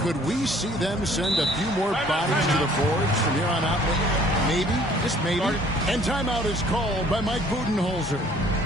could we see them send a few more bodies to the boards from here on out? Maybe, just maybe. And timeout is called by Mike Budenholzer.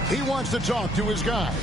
He wants to talk to his guys.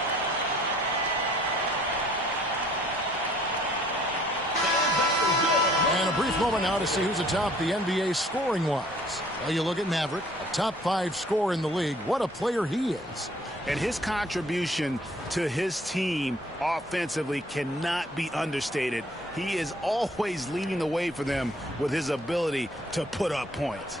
And a brief moment now to see who's atop the NBA scoring-wise. Well, you look at Maverick, a top 5 scorer in the league. What a player he is. And his contribution to his team offensively cannot be understated. He is always leading the way for them with his ability to put up points.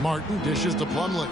Martin dishes to Plumlee.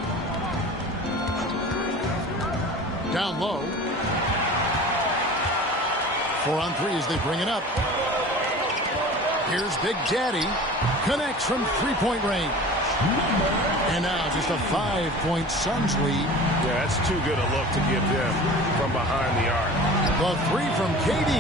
Down low. 4 on 3 as they bring it up. Here's Big Daddy. Connects from 3-point range. And now just a 5-point Suns lead. Yeah, that's too good a look to give them from behind the arc. The 3 from KD.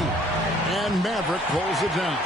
And Maverick pulls it down.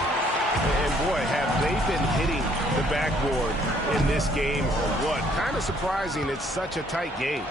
And boy, have they been hitting the backboard in this game or what? Kind of surprising it's such a tight game.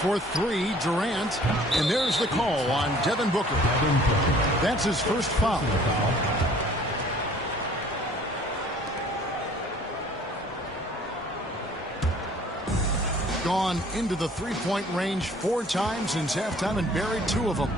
For 3, Durant. And there's the call on Devin Booker. That's his first foul. Gone into the 3-point range 4 times since halftime and buried 2 of them.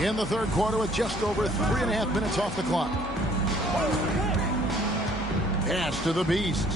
In the third quarter with just over 3.5 minutes off the clock. Pass to the Beast.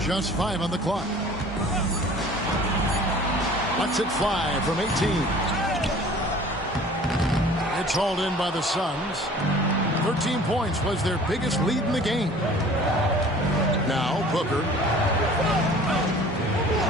Just 5 on the clock. Lets it fly from 18. It's hauled in by the Suns. 13 points was their biggest lead in the game. Now Booker.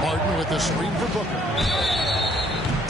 Martin with the screen for Booker.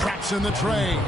Traps in the tray.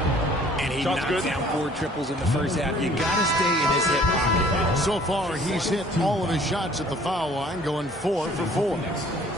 And he knocked down 4 triples in the first half. You got to stay in his hip pocket. So far, he's hit all of his shots at the foul line, going 4 for 4.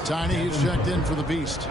Tiny, he's checked in for the Beast.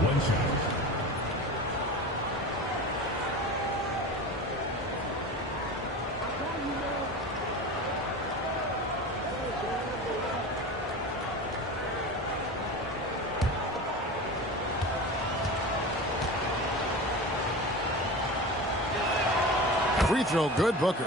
Free throw good, Booker.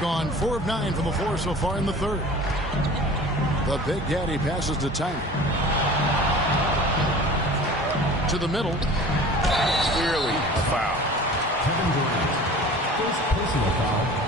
Gone 4 of 9 from the floor so far in the third. The Big Daddy passes to Tiny. To the middle. Clearly a foul. Kevin Durant, first personal foul.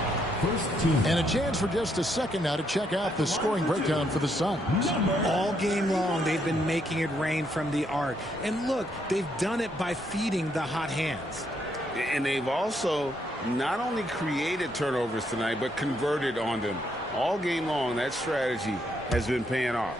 First team. And a chance for just a second now to check out the scoring breakdown for the Suns. All game long, they've been making it rain from the arc. And look, they've done it by feeding the hot hands. And they've also not only created turnovers tonight, but converted on them. All game long, that strategy has been paying off.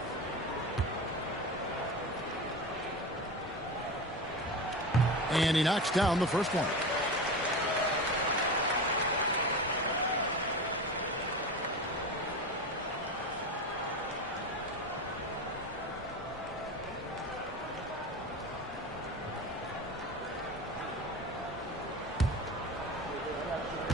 And he knocks down the first one.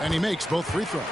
And he makes both free throws.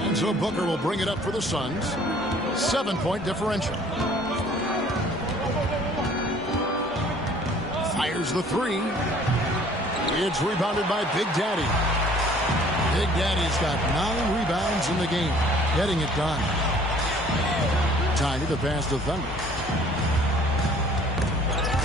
And so Booker will bring it up for the Suns. 7-point differential. Fires the 3. It's rebounded by Big Daddy. Big Daddy's got 9 rebounds in the game. Getting it done. Tiny the pass to Thunder.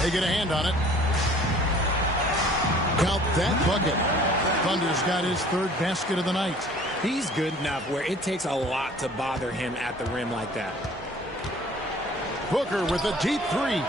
They get a hand on it. Count that bucket. Thunder's got his 3rd basket of the night. He's good enough where it takes a lot to bother him at the rim like that. Booker with a deep 3.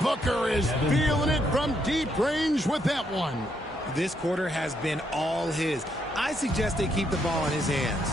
Booker is feeling it from deep range with that one. This quarter has been all his. I suggest they keep the ball in his hands.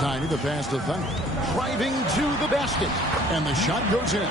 Tiny the pass to Thunder. Driving to the basket. And the shot goes in.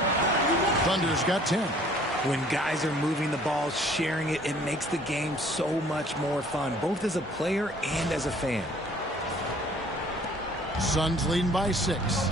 Thunder's got 10. When guys are moving the ball, sharing it, it makes the game so much more fun, both as a player and as a fan. Suns leading by 6.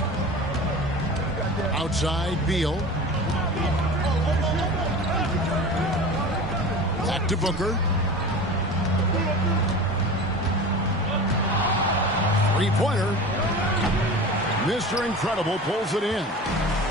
Outside, Beal. Back to Booker. Three-pointer. Mr. Incredible pulls it in.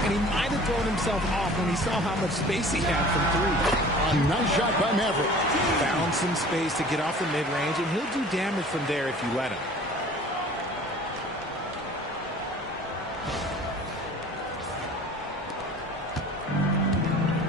And he might have thrown himself off when he saw how much space he had from three. A nice shot by Maverick. Found some space to get off the mid-range, and he'll do damage from there if you let him.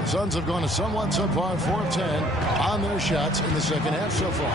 The Suns have gone a somewhat subpar 4 of 10 on their shots in the second half so far.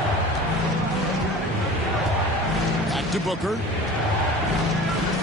Back to Booker.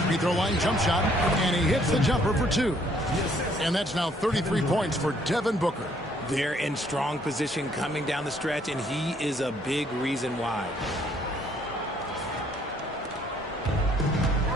Free throw line jump shot, and he hits the jumper for 2. And that's now 33 points for Devin Booker. They're in strong position coming down the stretch, and he is a big reason why.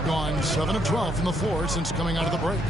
Gone 7 of 12 from the floor since coming out of the break.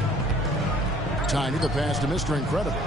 Tiny the pass to Mr. Incredible.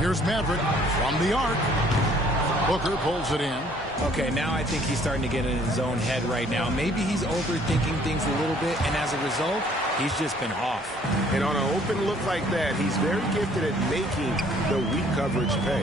Here's Maverick from the arc. Booker pulls it in. Okay, now I think he's starting to get in his own head right now. Maybe he's overthinking things a little bit, and as a result, he's just been off. And on an open look like that, he's very gifted at making the weak coverage pay.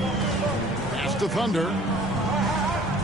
Pass to Thunder.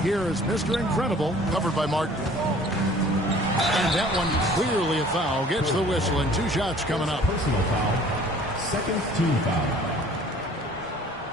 Here is Mr. Incredible, covered by Martin. And that one clearly a foul. Gets the whistle, and 2 shots coming up. Personal foul. Second team foul.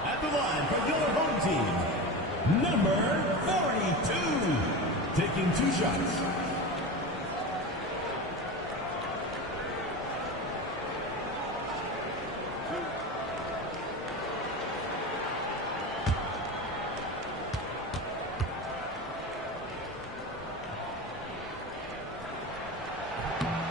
At the line for your home team, number 42. Taking 2 shots.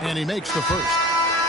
And he makes the first.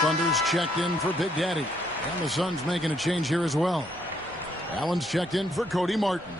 Thunder's checked in for Big Daddy. And the Suns making a change here as well. Allen's checked in for Cody Martin.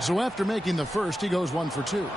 So after making the first, he goes 1 for 2.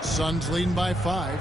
Suns leading by 5.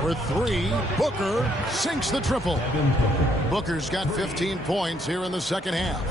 For 3, Booker sinks the triple. Booker's got 15 points here in the second half.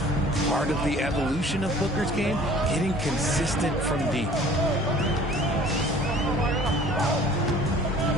Part of the evolution of Booker's game, getting consistent from deep.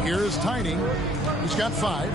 Here's Tiny. He's got 5.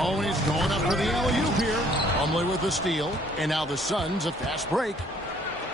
Oh, he's going up for the alley-oop here. Plumlee with the steal. And now the Suns a fast break.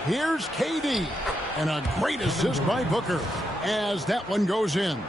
Here's KD. And a great assist by Booker as that one goes in.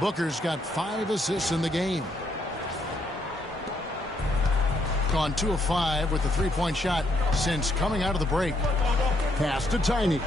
Booker's got 5 assists in the game. Gone 2 of 5 with the 3-point shot since coming out of the break. Pass to Tiny.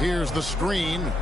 Here's the screen.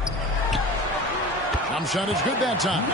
Jump shot is good that time.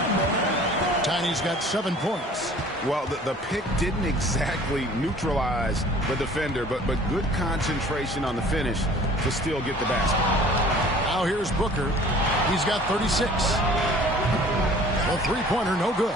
Tiny's got 7 points. Well, the pick didn't exactly neutralize the defender, but good concentration on the finish to still get the basket. Now here's Booker. He's got 36. The three-pointer, no good.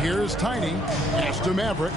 Here's Tiny. Pass to Maverick.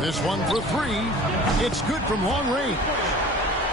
This one for 3. It's good from long range.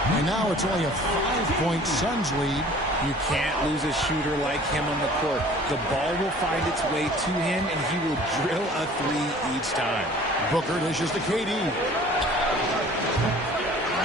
And now it's only a 5-point Suns lead. You can't lose a shooter like him on the court. The ball will find its way to him, and he will drill a 3 each time. Booker dishes to KD.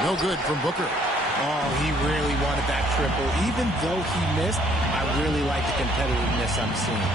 No good from Booker. Oh, he really wanted that triple. Even though he missed, I really like the competitiveness I'm seeing.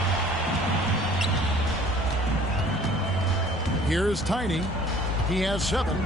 Here's Tiny. He has 7.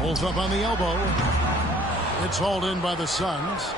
Pulls up on the elbow. It's hauled in by the Suns.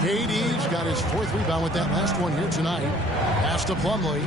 KD's got his 4th rebound with that last one here tonight. Pass to Plumlee.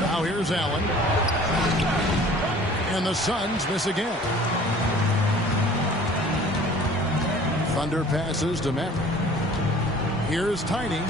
Now here's Allen. And the Suns miss again. Thunder passes to Maverick. Here's Tiny.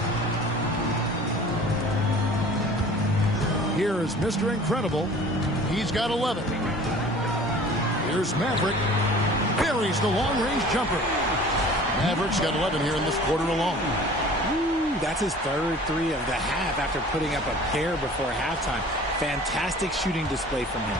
Here is Mr. Incredible. He's got 11. Here's Maverick. Buries the long-range jumper. Maverick's got 11 here in this quarter alone. That's his 3rd 3 of the half after putting up a pair before halftime. Fantastic shooting display from him.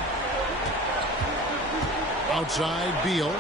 Outside, Beal.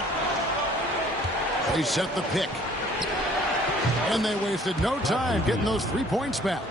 They set the pick. And they wasted no time getting those 3 points back.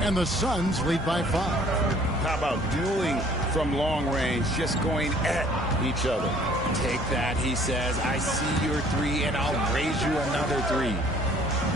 And the Suns lead by 5. How about dueling from long range, just going at each other? Take that, he says. I see your 3, and I'll raise you another 3.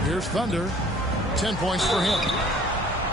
Here's Thunder. 10 points for him.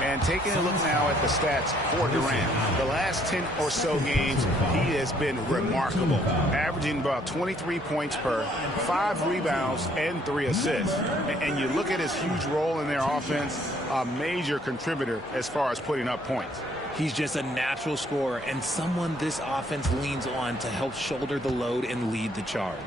And taking a look now at the stats for Durant. The last 10 or so games, he has been remarkable. Averaging about 23 points per, 5 rebounds, and 3 assists. And you look at his huge role in their offense, a major contributor as far as putting up points. He's just a natural scorer and someone this offense leans on to help shoulder the load and lead the charge.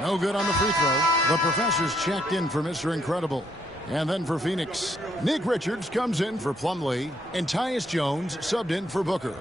No good on the free throw. The professor's checked in for Mr. Incredible. And then for Phoenix, Nick Richards comes in for Plumlee, and Tyus Jones subbed in for Booker.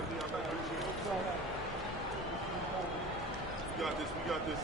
We got this.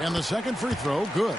And the second free throw, good.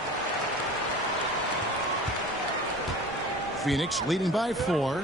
Phoenix leading by 4.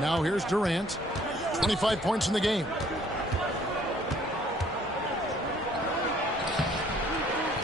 Now here's Durant. 25 points in the game.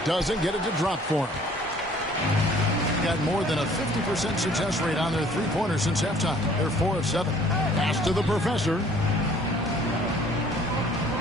Doesn't get it to drop for him. Got more than a 50% success rate on their three-pointers since halftime. They're 4 of 7. Pass to the professor.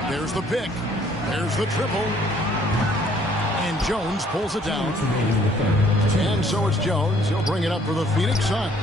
There's the pick. There's the triple. And Jones pulls it down. And so it's Jones. He'll bring it up for the Phoenix Suns.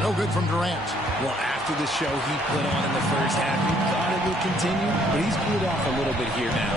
No good from Durant. Well, after the show he put on in the first half, he thought it would continue, but he's cooled off a little bit here now.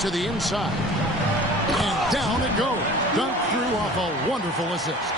To the inside. And down it goes. Dunked through off a wonderful assist.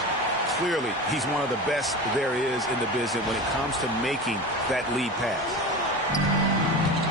Clearly, he's one of the best there is in the business when it comes to making that lead pass.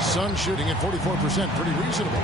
Suns shooting at 44%, pretty reasonable.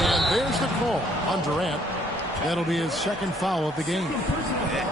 And there's the call on Durant. That'll be his second foul of the game.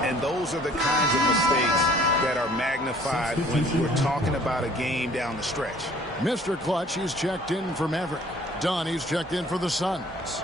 And those are the kinds of mistakes that are magnified when we're talking about a game down the stretch. Mr. Clutch, he's checked in for Maverick. Dunn, he's checked in for the Suns.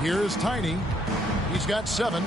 Here's Tiny. He's got 7.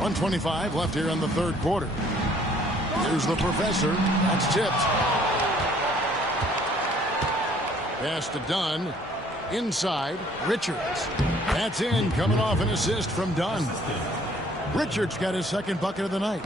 1:25 left here in the third quarter. Here's the professor. That's tipped. Pass to Dunn. Inside. Richards. That's in. Coming off an assist from Dunn. Richards got his second bucket of the night.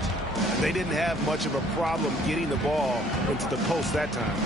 They didn't have much of a problem getting the ball into the post that time.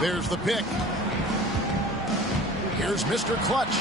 There's the pick. Here's Mr. Clutch.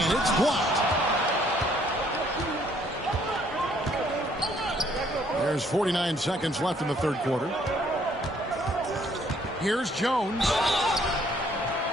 And it's blocked. There's 49 seconds left in the third quarter. Here's Jones.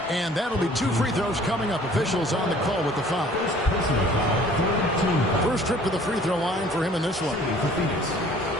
And that'll be 2 free throws coming up. Officials on the call with the foul. First trip to the free throw line for him in this one. For Phoenix,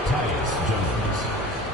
Tyus Jones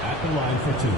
at the line for 2.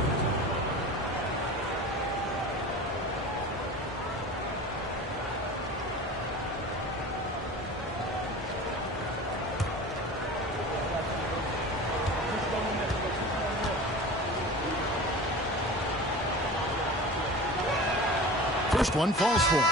First one falls for him.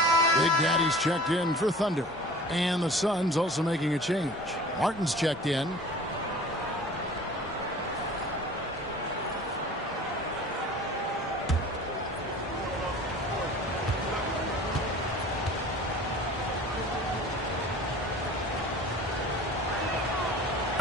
Big Daddy's checked in for Thunder. And the Suns also making a change. Martin's checked in.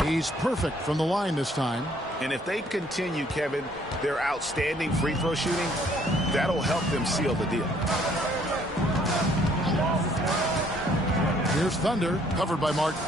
He's perfect from the line this time. And if they continue, Kevin, their outstanding free throw shooting, that'll help them seal the deal. Here's Thunder, covered by Martin.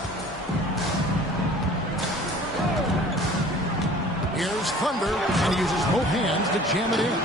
Here's Thunder, and he uses both hands to jam it in.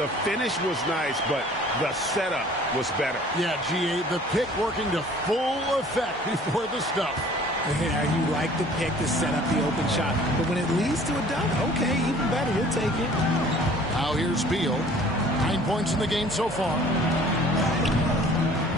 The finish was nice, but the setup was better. Yeah, GA, the pick working to full effect before the stuff. Yeah, you like the pick to set up the open shot, but when it leads to a dunk, okay, even better, you'll take it. Now here's Beal. 9 points in the game so far.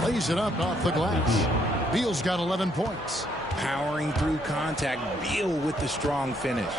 Lays it up off the glass. Beal's got 11 points. Powering through contact. Beal with the strong finish.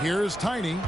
Here's Tiny.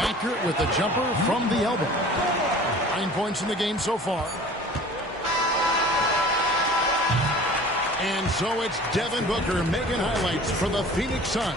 Accurate with the jumper from the elbow. 9 points in the game so far. And so it's Devin Booker making highlights for the Phoenix Suns.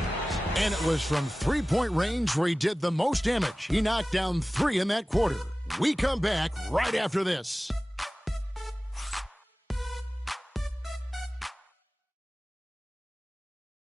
And it was from three-point range where he did the most damage. He knocked down 3 in that quarter. We come back right after this.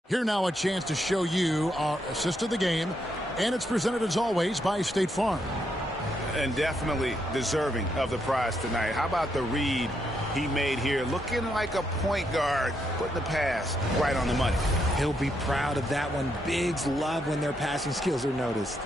Here now a chance to show you our assist of the game. And it's presented as always by State Farm. And definitely deserving of the prize tonight. How about the read he made here? Looking like a point guard, putting the pass right on the money. He'll be proud of that one. Bigs love when their passing skills are noticed.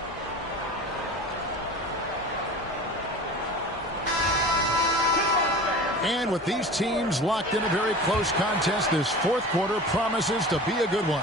And with these teams locked in a very close contest, this fourth quarter promises to be a good one.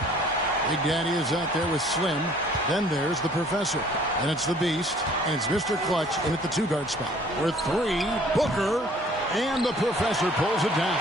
Big Daddy is out there with Slim. Then there's the Professor. And it's the Beast. And it's Mr. Clutch in at the 2-guard spot. For 3, Booker. And the Professor pulls it down.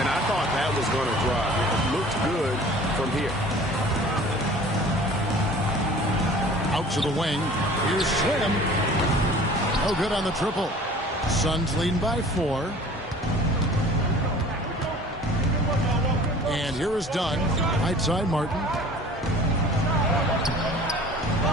And I thought that was going to drop. It looked good from here. Out to the wing. Here's Slim. No good on the triple. Suns leading by 4. And here is Dunn. Right side, Martin.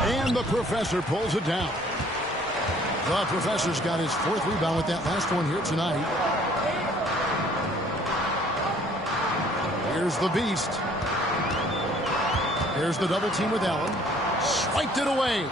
And the Professor pulls it down. The Professor's got his 4th rebound with that last one here tonight. Here's the Beast. Here's the double team with Allen. Swiped it away.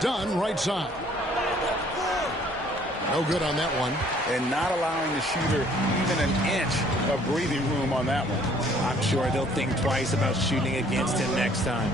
Dunn, right side. No good on that one. And not allowing the shooter even an inch of breathing room on that one. I'm sure they'll think twice about shooting against him next time.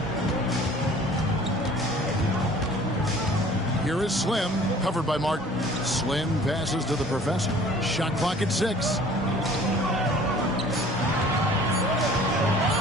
Here is Slim, covered by Martin. Slim passes to the Professor. Shot clock at 6.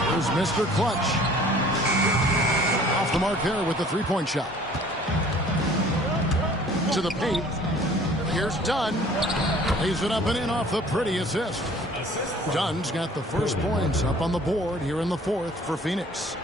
Here's Mr. Clutch. Off the mark there with the 3-point shot. To the paint. Here's Dunn. Lays it up and in off the pretty assist. Dunn's got the first points up on the board here in the 4th for Phoenix.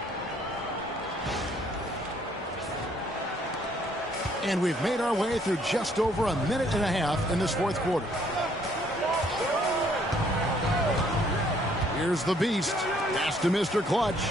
And we've made our way through just over a minute and a half in this 4th quarter. Here's the Beast. Pass to Mr. Clutch.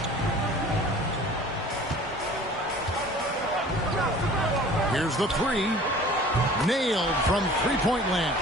Here's the 3. Nailed from 3-point land.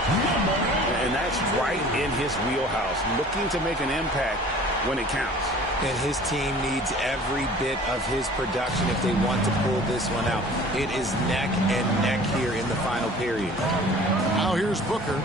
And that's right in his wheelhouse. Looking to make an impact when it counts. And his team needs every bit of his production if they want to pull this one out. It is neck and neck here in the final period. Now here's Booker.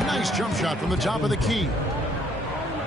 A nice jump shot from the top of the key.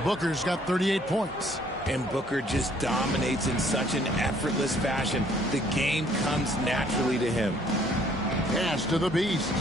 Booker's got 38 points. And Booker just dominates in such an effortless fashion. The game comes naturally to him. Pass to the Beast.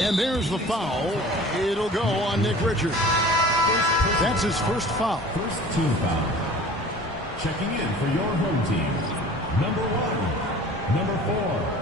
And there's the foul. It'll go on Nick Richards. That's his first foul. First team foul. Checking in for your home team. Number 1, number 4.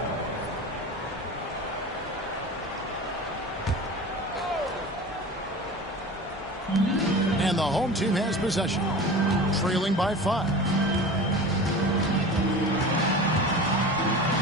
And the home team has possession, trailing by 5.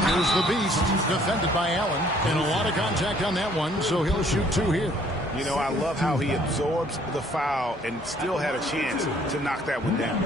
Here's the Beast, defended by Allen. And a lot of contact on that one, so he'll shoot 2 here. You know, I love how he absorbs the foul and still had a chance to knock that one down.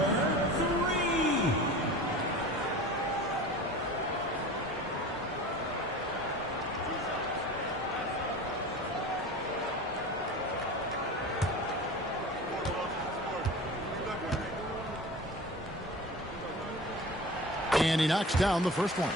And he knocks down the first one.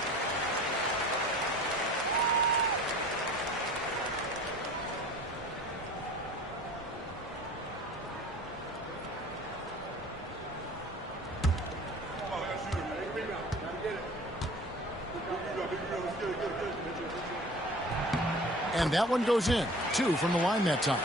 And that one goes in. 2 from the line that time.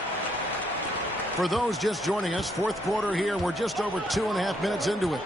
For those just joining us, fourth quarter here. We're just over 2.5 minutes into it.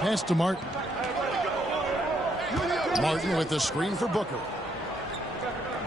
Pass to Martin. Martin with the screen for Booker.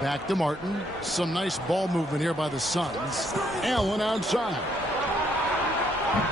Back to Martin. Some nice ball movement here by the Suns. Allen outside.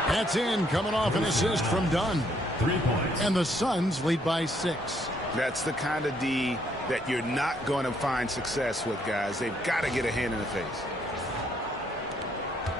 That's in, coming off an assist from Dunn. 3 points. And the Suns lead by 6. That's the kind of D that you're not going to find success with, guys. They've got to get a hand in the face.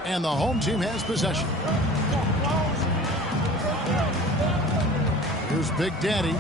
And the home team has possession. Here's Big Daddy.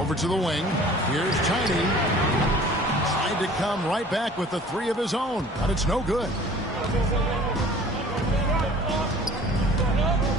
Over to the wing. Here's Tiny. Tried to come right back with the 3 of his own, but it's no good.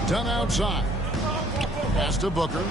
Done outside. Pass to Booker.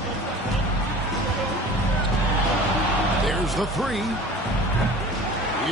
There's the 3.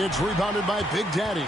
It's rebounded by Big Daddy.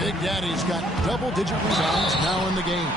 Big Daddy's got double-digit rebounds now in the game.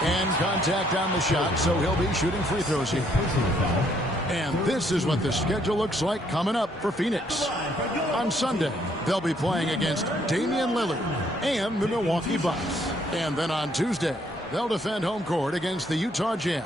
And contact on the shot, so he'll be shooting free throws here. And this is what the schedule looks like coming up for Phoenix. On Sunday, they'll be playing against Damian Lillard and the Milwaukee Bucks. And then on Tuesday, they'll defend home court against the Utah Jazz.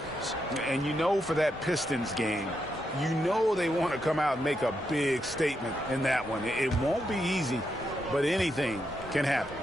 And you know, for that Pistons game, you know they want to come out and make a big statement in that one. It won't be easy, but anything can happen.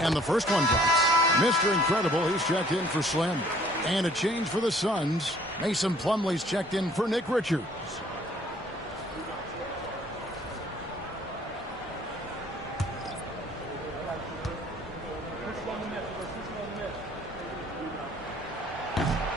And the first one drops. Mr. Incredible, he's checked in for Slim. And a change for the Suns. Mason Plumlee's checked in for Nick Richards.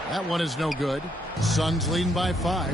That one is no good. Suns leading by 5.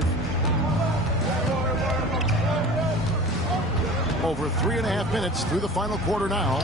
Over 3.5 minutes through the final quarter now.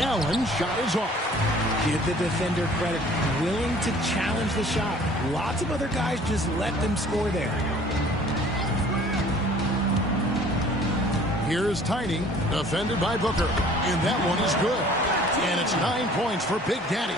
Allen shot is off. Give the defender credit. Willing to challenge the shot. Lots of other guys just let them score there. Here's Tiny, defended by Booker. And that one is good. And it's 9 points for Big Daddy.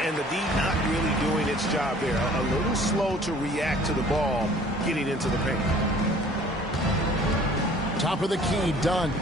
And the D not really doing its job there. A little slow to react to the ball getting into the paint. Top of the key, done.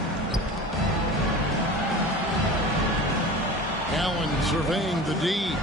Allen surveying the D.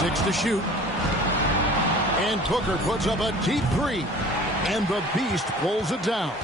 6 to shoot. And Booker puts up a deep 3. And the Beast pulls it down.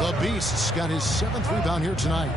The Beast's got his 7th rebound here tonight.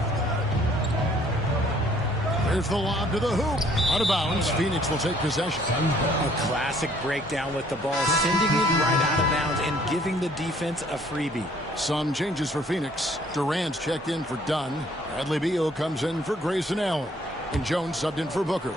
There's the lob to the hoop. Out of bounds. Phoenix will take possession. A classic breakdown with the ball, sending it right out of bounds and giving the defense a freebie. Some changes for Phoenix. Durant's checked in for Dunn. Bradley Beal comes in for Grayson Allen. And Jones subbed in for Booker.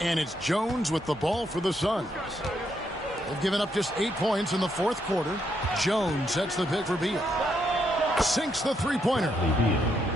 And it's Jones with the ball for the Suns. They've given up just 8 points in the fourth quarter. Jones sets the pick for Beal. Sinks the three-pointer.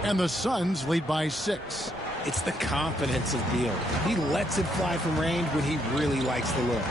And the Suns lead by 6. It's the confidence of Beal. He lets it fly from range when he really likes the look.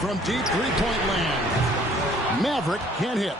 From deep three-point land, Maverick can't hit.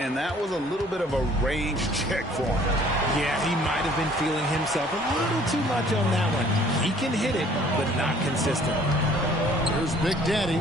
And that was a little bit of a range check for him. Yeah, he might have been feeling himself a little too much on that one. He can hit it, but not consistent. Here's Big Daddy.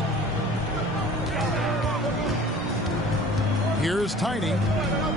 Here's Tiny.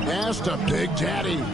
Pass to Big Daddy.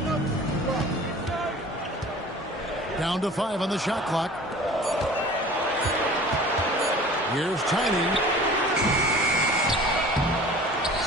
Down to 5 on the shot clock. Here's Tiny.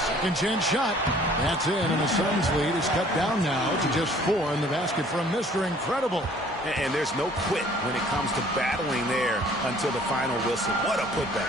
Second chance shot. That's in, and the Suns lead is cut down now to just 4 in the basket from Mr. Incredible. And there's no quit when it comes to battling there until the final whistle. What a putback.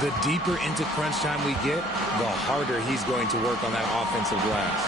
The deeper into crunch time we get, the harder he's going to work on that offensive glass.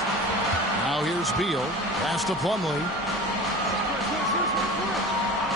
Now here's Beal. Pass to Plumlee.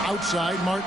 Outside, Martin.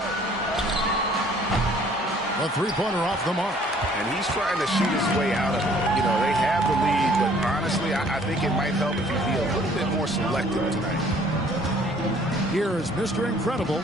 The three-pointer off the mark. And he's trying to shoot his way out of it. You know, they have the lead, but honestly, I think it might help if he'd be a little bit more selective tonight. Here is Mr. Incredible.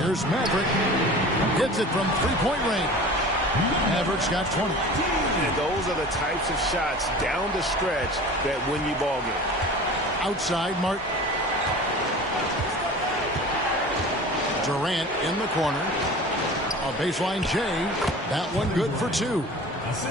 Here's Maverick. Hits it from three-point range. Maverick's got 20. And those are the types of shots down the stretch that win you ball games. Outside, Martin. Durant in the corner. A baseline J. That one good for 2.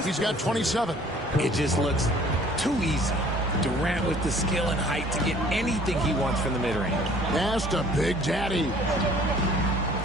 He's got 27. It just looks too easy. Durant with the skill and height to get anything he wants from the mid-range. Pass to Big Daddy.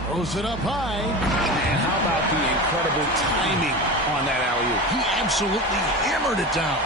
Throws it up high. And how about the incredible timing on that alley-oop? He absolutely hammered it down.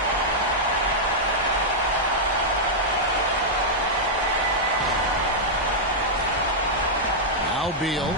Now Beal.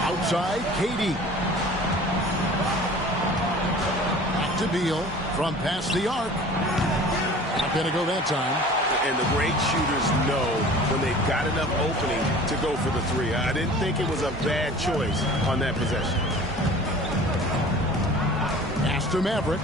Outside, Katie. Back to Beal from past the arc. Not going to go that time. And the great shooters know when they've got enough opening to go for the 3. I didn't think it was a bad choice on that possession. Pass to Maverick.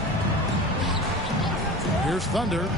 Here's Thunder.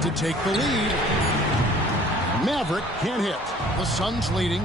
To take the lead. Maverick can't hit. The Suns leading.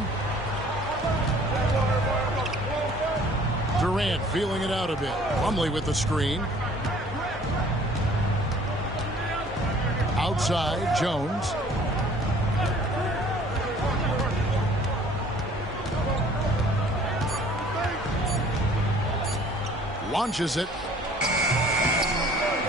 Durant feeling it out a bit. Plumlee with the screen. Outside, Jones. Launches it.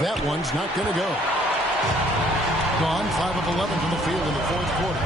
That one's not going to go. Gone, 5 of 11 from the field in the fourth quarter.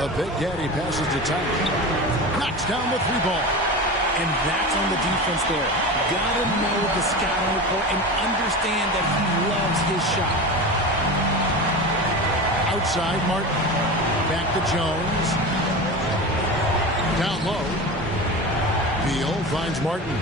The Big Daddy passes to Tyler. Knocks down the 3-ball. And that's on the defense there. Gotta know the scouting report and understand that he loves his shot. Outside, Martin. Back to Jones. Down low. Beal finds Martin.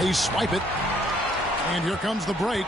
They swipe it. And here comes the break.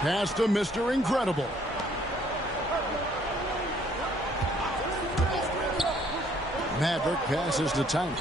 Pass to Mr. Incredible. Maverick passes to Tiny.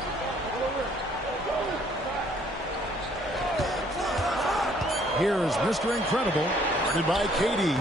Here is Mr. Incredible, guarded by KD.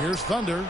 Here's Thunder.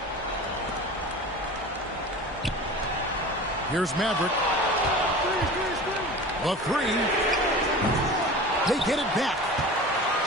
Here's Maverick. The 3. They get it back.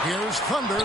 Here's Thunder.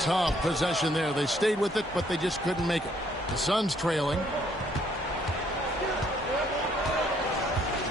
Tough possession there. They stayed with it, but they just couldn't make it. The Suns trailing.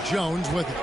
Jones with it.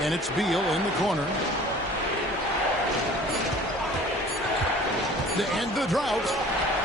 And it's Beal in the corner. To end the drought.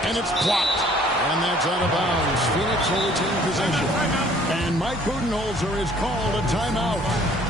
And it's blocked. And that's out of bounds. Phoenix will retain possession. And Mike Budenholzer has called a timeout.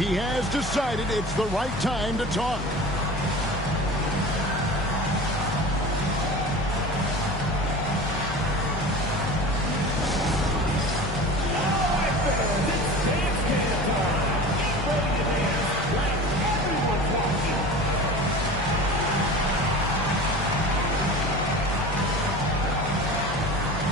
He has decided it's the right time to talk.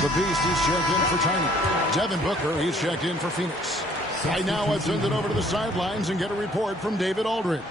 The Beast, he's checked in for Tiny. Devin Booker, he's checked in for Phoenix. Right now, I'll send it over to the sidelines and get a report from David Aldridge.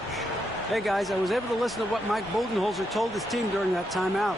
Hey, guys, I was able to listen to what Mike Budenholzer told his team during that timeout.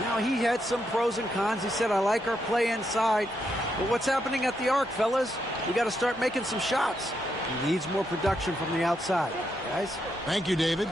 Now, he had some pros and cons. He said, I like our play inside. But what's happening at the arc, fellas? We got to start making some shots. He needs more production from the outside. Guys? Thank you, David.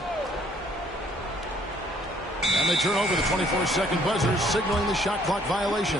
And they turn over the 24-second buzzer, signaling the shot clock violation.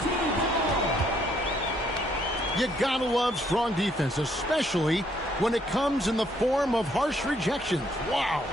You gotta love strong defense, especially when it comes in the form of harsh rejections. Wow.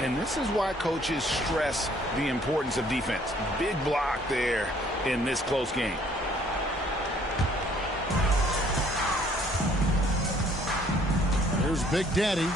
And this is why coaches stress the importance of defense. Big block there in this close game. Here's Big Daddy.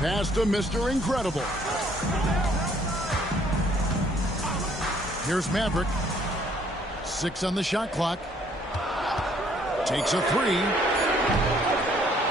Pass to Mr. Incredible. Here's Maverick. 6 on the shot clock. Takes a 3.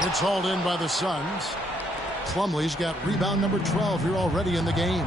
It's hauled in by the Suns. Plumlee's got rebound number 12 here already in the game.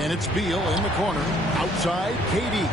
And it's Beal in the corner. Outside, KD.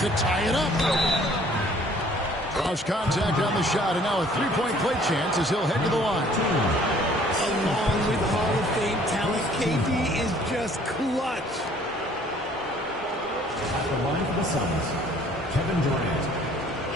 To tie it up. Cross contact on the shot, and now a three-point play chance as he'll head to the line. Along with Hall of Fame talent, KD is just clutch. At the line for the Suns, Kevin Durant,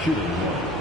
shooting 1.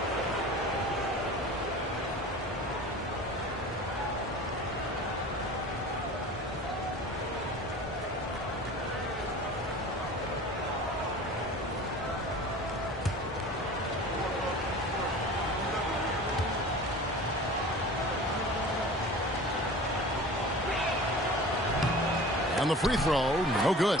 And the free throw, no good.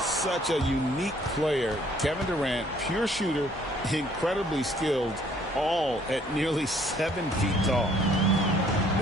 Such a unique player. Kevin Durant, pure shooter, incredibly skilled, all at nearly 7 feet tall.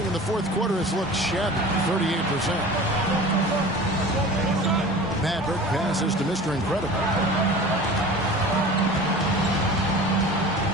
In the fourth quarter, it's looked shabby, 38%. Maverick passes to Mr. Incredible.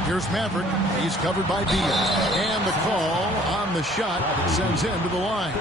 Here's Maverick. He's covered by Beal. And the call on the shot sends him to the line.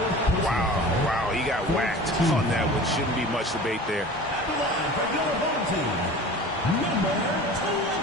Wow, he got whacked on that one. Shouldn't be much debate there. At the line for your home team, number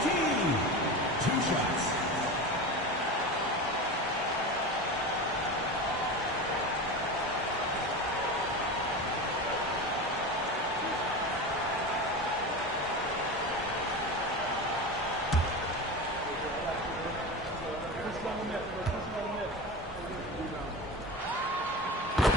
20. 2 shots.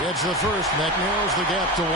Gets the first, and that narrows the gap to 1.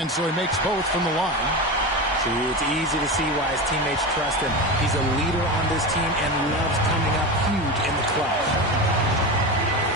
And so he makes both from the line. See, it's easy to see why his teammates trust him. He's a leader on this team and loves coming up huge in the clutch.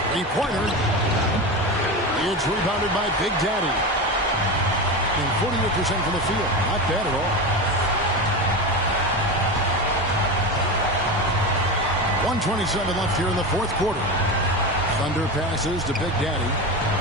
Three-pointer. It's rebounded by Big Daddy. And 48% from the field. Not bad at all. 1:27 left here in the fourth quarter. Thunder passes to Big Daddy.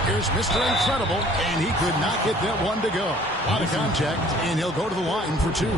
Here's Mr. Incredible, and he could not get that one to go. A lot of contact, and he'll go to the line for 2.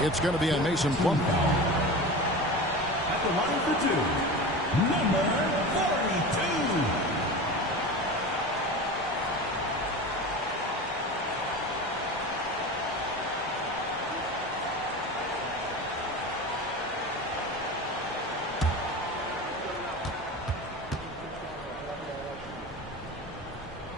It's going to be on Mason Plumlee. At the line for 2, number 42.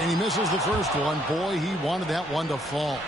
And he misses the first one. Boy, he wanted that one to fall.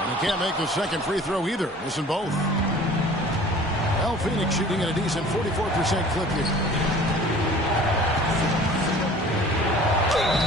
And he can't make the second free throw either. Missing both. Well, Phoenix shooting at a decent 44% clip here.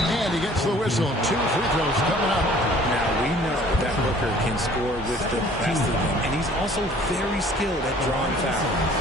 And he gets the whistle. 2 free throws coming up. Now, we know that Booker can score with the best of them, and he's also very skilled at drawing fouls.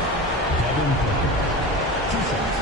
Kevin Booker, 2 shots.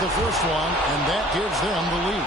the first one, and that gives them the lead.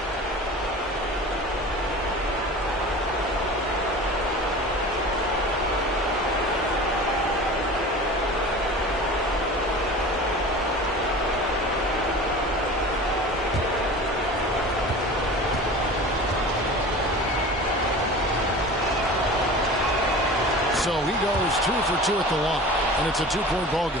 So he goes 2 for 2 at the line, and it's a 2-point ball game.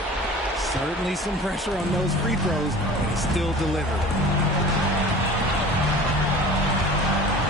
Certainly some pressure on those free throws, but he still delivered.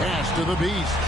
Pass to the Beast.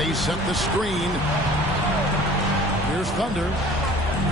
They set the screen. Here's Thunder.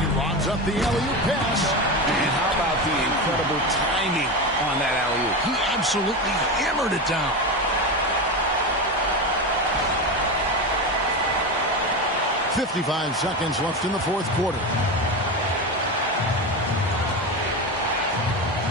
He lobs up the alley-oop pass. And how about the incredible timing on that alley-oop? He absolutely hammered it down. .55 seconds left in the fourth quarter.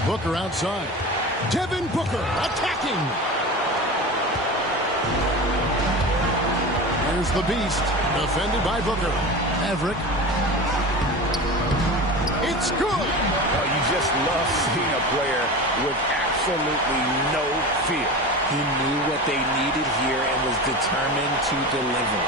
Booker outside. Devin Booker attacking. There's the Beast, defended by Booker. Maverick. It's good. Well, you just love seeing a player with absolutely no fear. He knew what they needed here and was determined to deliver.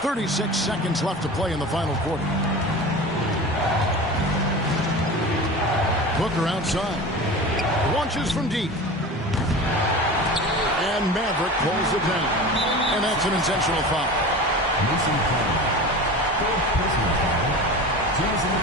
.36 seconds left to play in the final quarter. Booker outside. Launches from deep. And Maverick pulls it down. And that's an intentional foul. Mason Carter. Third personal foul. Teams in the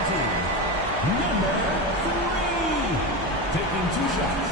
penalty. Number 3. Taking 2 shots.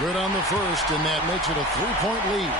Good on the first, and that makes it a 3-point lead.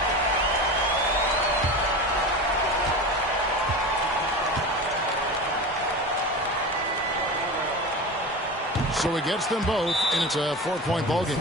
So he gets them both, and it's a 4-point ball game.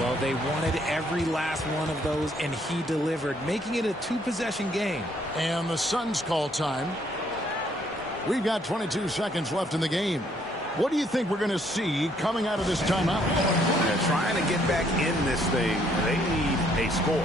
Well, they wanted every last one of those, and he delivered, making it a 2-possession game. And the Suns call time. We've got 22 seconds left in the game. What do you think we're going to see coming out of this timeout? They're trying to get back in this thing. They need a score.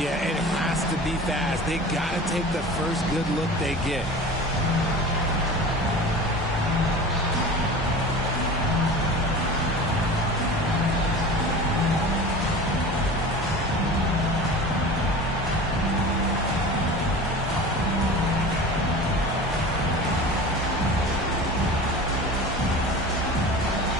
Yeah, it has to be fast. They got to take the first good look they get.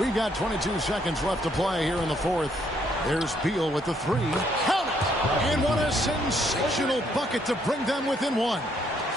We've got 22 seconds left to play here in the fourth. There's Beal with the 3. Count it! And what a sensational bucket to bring them within 1.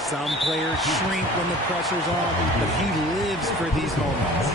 Some players shrink when the pressure's on, but he lives for these moments.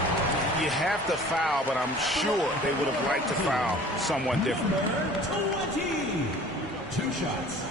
You have to foul, but I'm sure they would have liked to foul someone different. Number 20. 2 shots.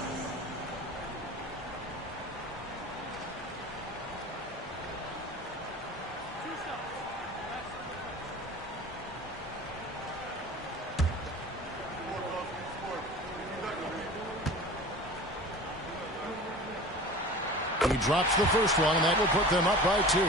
He drops the first one, and that will put them up by 2.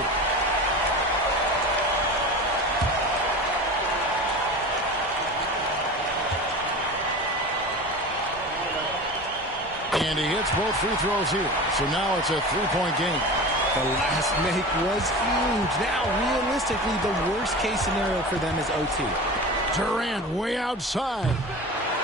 And he hits both free throws here. So now it's a 3-point game. The last make was huge. Now, realistically, the worst-case scenario for them is OT. Durant way outside.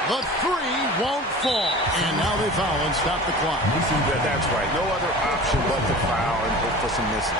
The 3 won't fall. And now they foul and stop the clock. That's right. No other option but to foul and look for some misses.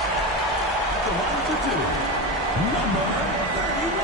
Number 39.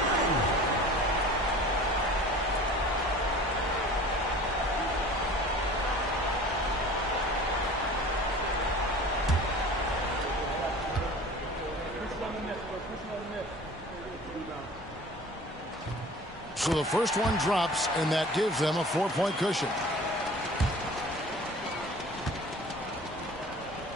So the first one drops, and that gives them a 4-point cushion.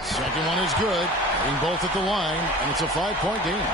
Second one is good. Hitting both at the line, and it's a 5-point game.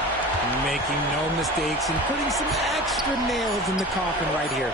Making no mistakes and putting some extra nails in the coffin right here.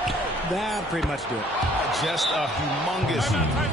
That'll pretty much do it. Just a humongous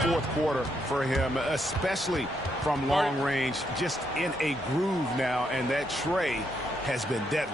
fourth quarter for him, especially from long range. Just in a groove now, and that tray has been deadly.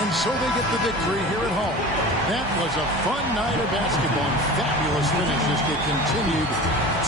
And so they get the victory here at home. That was a fun night of basketball. Fabulous finishes that continued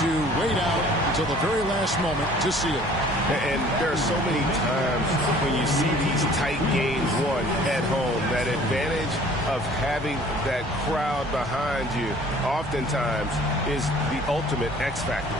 to wait out until the very last moment to seal it. And there are so many times when you see these tight games won at home, that advantage of having that crowd behind you oftentimes is the ultimate X factor.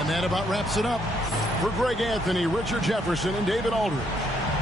And that about wraps it up. For Greg Anthony, Richard Jefferson, and David Aldridge,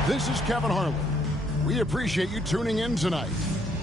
this is Kevin Harlan. We appreciate you tuning in tonight.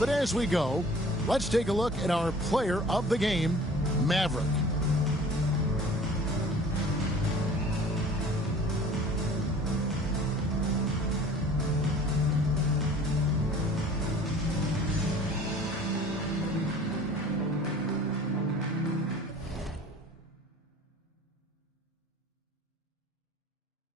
But as we go, let's take a look at our player of the game, Maverick.